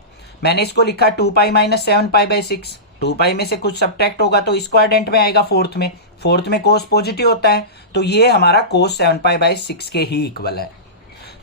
मैंने इसको लिखा 2 पाई माइनस 7 पाई बाई 6, 2 पाई में से कुछ सब्ट्रैक्ट होगा तो इस क्वाड्रेंट में आएगा फोर्थ में कोस पॉजिटिव होता है तो ये हमारा कोस 7 पाई बाई 6 के ही इक्वल है।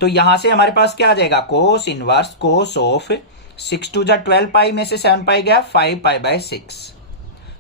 तो यहां से हमारे पास क्या आ जाएगा कोस इनवर्स कोस ऑफ 6 2 जा 12 पाई में से 7 पाई गया 5 पाई बाय 6,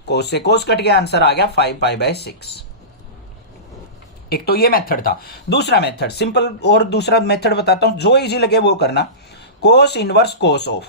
कोस से कोस कट गया, आंसर आ गया 5 पाई बाय 6। एक तो ये मेथड था। दूसरा मेथड सिंपल, और दूसरा मेथड बताता हूं जो इजी लगे वो करना। कोस inverse cos of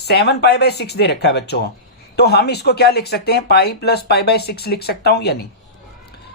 7 pi by 6 दे रखा है बच्चों, तो हम इसको क्या लिख सकते हैं पाई प्लस पाई बाय 6 लिख सकता हूं या नहीं,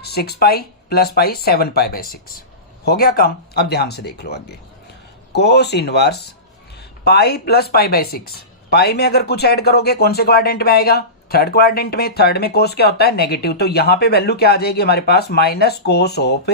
6 pi plus pi 7 pi by 6 हो गया काम। अब ध्यान से देख लो आगे, cos inverse pi plus pi by 6, पाई में अगर कुछ ऐड करोगे कौन से क्वाड्रेंट में आएगा, थर्ड क्वाड्रेंट में। थर्ड में कोस क्या होता है नेगेटिव, तो यहां पे वैल्यू क्या आ जाएगी हमारे पास minus cos of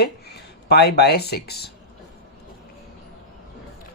pi by 6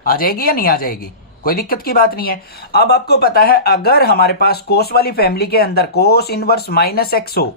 आ जाएगी या नहीं आ जाएगी, कोई दिक्कत की बात नहीं है। अब आपको पता है अगर हमारे पास कोस वाली फैमिली के अंदर कोस इनवर्स माइनस एक्स हो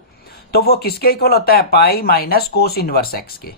तो वो किसके इक्वल होता है pi minus cos inverse x के,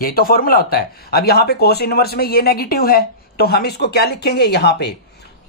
यही तो फॉर्मूला होता है। अब यहां पे कोस इनवर्स में ये नेगेटिव है तो हम इसको क्या लिखेंगे यहां पे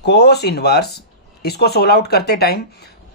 कोस इनवर्स, इसको सोल्व आउट करते time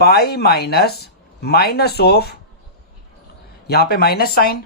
pi minus minus of, यहां पे minus sine,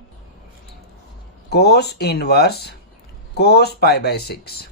cos inverse cos pi by 6,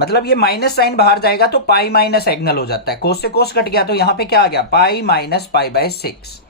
मतलब ये माइनस साइन बाहर जाएगा तो पाई माइनस एंगल हो जाता है, कोस से कोस कट गया तो यहां पे क्या आ गया pi minus pi by 6।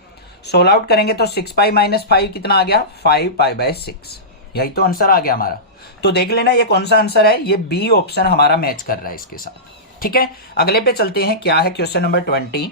Solve out करेंगे तो 6 पाई माइनस 5 कितना आ गया 5 पाई बाय 6, यही तो आंसर आ गया हमारा। तो देख लेना ये कौन सा आंसर है, ये बी ऑप्शन हमारा मैच कर रहा है इसके साथ। ठीक है, अगले पे चलते हैं। क्या है क्वेश्चन नंबर 20,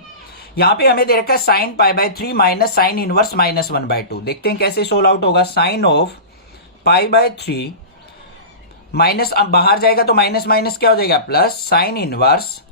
यहां पे हमें दे रखा है sine pi by 3 minus sine inverse minus 1/2। देखते हैं कैसे सोल्व आउट होगा। Sine of pi by 3 minus, अब बाहर जाएगा तो माइनस माइनस क्या हो जाएगा प्लस, साइन इनवर्स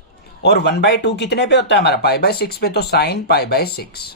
और 1/2 कितने पे होता है हमारा पाई बाय 6 पे, तो साइन पाई बाय 6,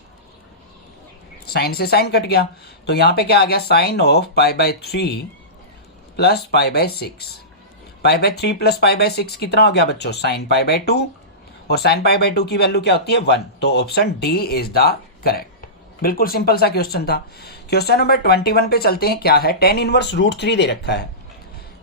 साइन से साइन कट गया तो यहां पे क्या आ गया sine of pi by 3 plus pi by 6, pi by 3 plus pi by 6 कितना हो गया बच्चों साइन पाई बाय 2, और साइन पाई बाय 2 की वैल्यू क्या होती है 1, तो option D is the correct. बिल्कुल सिंपल सा क्वेश्चन था। क्वेश्चन नंबर 21 पे चलते हैं। क्या है tan इनवर्स √3 दे रखा है,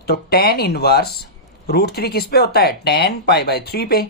तो tan इनवर्स √3 किस पे होता है tan पाई बाय 3 पे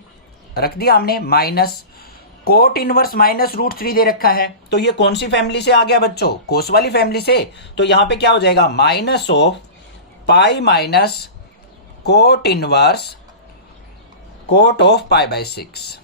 रख दिया हमने, माइनस कोट इनवर्स माइनस √3 दे रखा है, तो ये कौन सी फैमिली से आ गया बच्चों कोस वाली फैमिली से, तो यहां पे क्या हो जाएगा minus of pi minus cot inverse cot of pi by 6,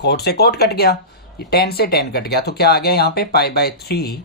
cot से कोट कट गया, 10 से 10 कट गया तो क्या आ गया यहां पे पाई by 3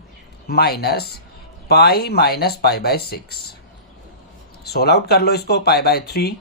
minus pi minus pi by 6। Solve out कर लो इसको, पाई बाय 3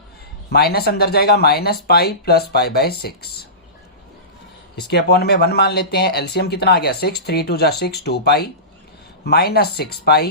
माइनस अंदर जाएगा minus pi plus pi by 6, इसके अपॉन में 1 मान लेते हैं। एलसीएम कितना आ गया 6, 3 2 जा 6 2 पाई माइनस 6 पाई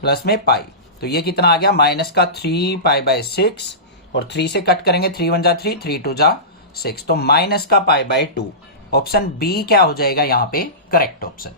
प्लस में पाई, तो ये कितना आ गया माइनस का 3 पाई बाय 6 और 3 से कट करेंगे 3 1 जा 3, 3 2 जा 6, तो माइनस का पाई बाय 2। ऑप्शन बी क्या हो जाएगा यहाँ पे करेक्ट ऑप्शन।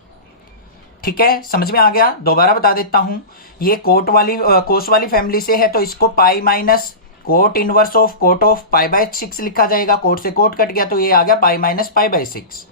ठीक है, समझ में आ गया। दोबारा बता देता हूं, ये कोस वाली फैमिली से है तो इसको pi minus cot inverse of cot of pi by 6 लिखा जाएगा, कोट से कोट कट गया तो ये आ गया पाई माइनस पाई बाय 6।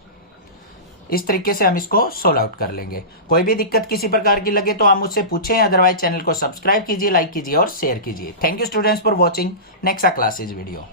इस तरीके से हम इसको सोल्व आउट कर लेंगे। कोई भी दिक्कत किसी प्रकार की लगे तो आप मुझसे पूछें, अदरवाइज चैनल को सब्सक्राइब कीजिए, लाइक कीजिए और शेयर कीजिए। Thank you students for watching. Next classes video.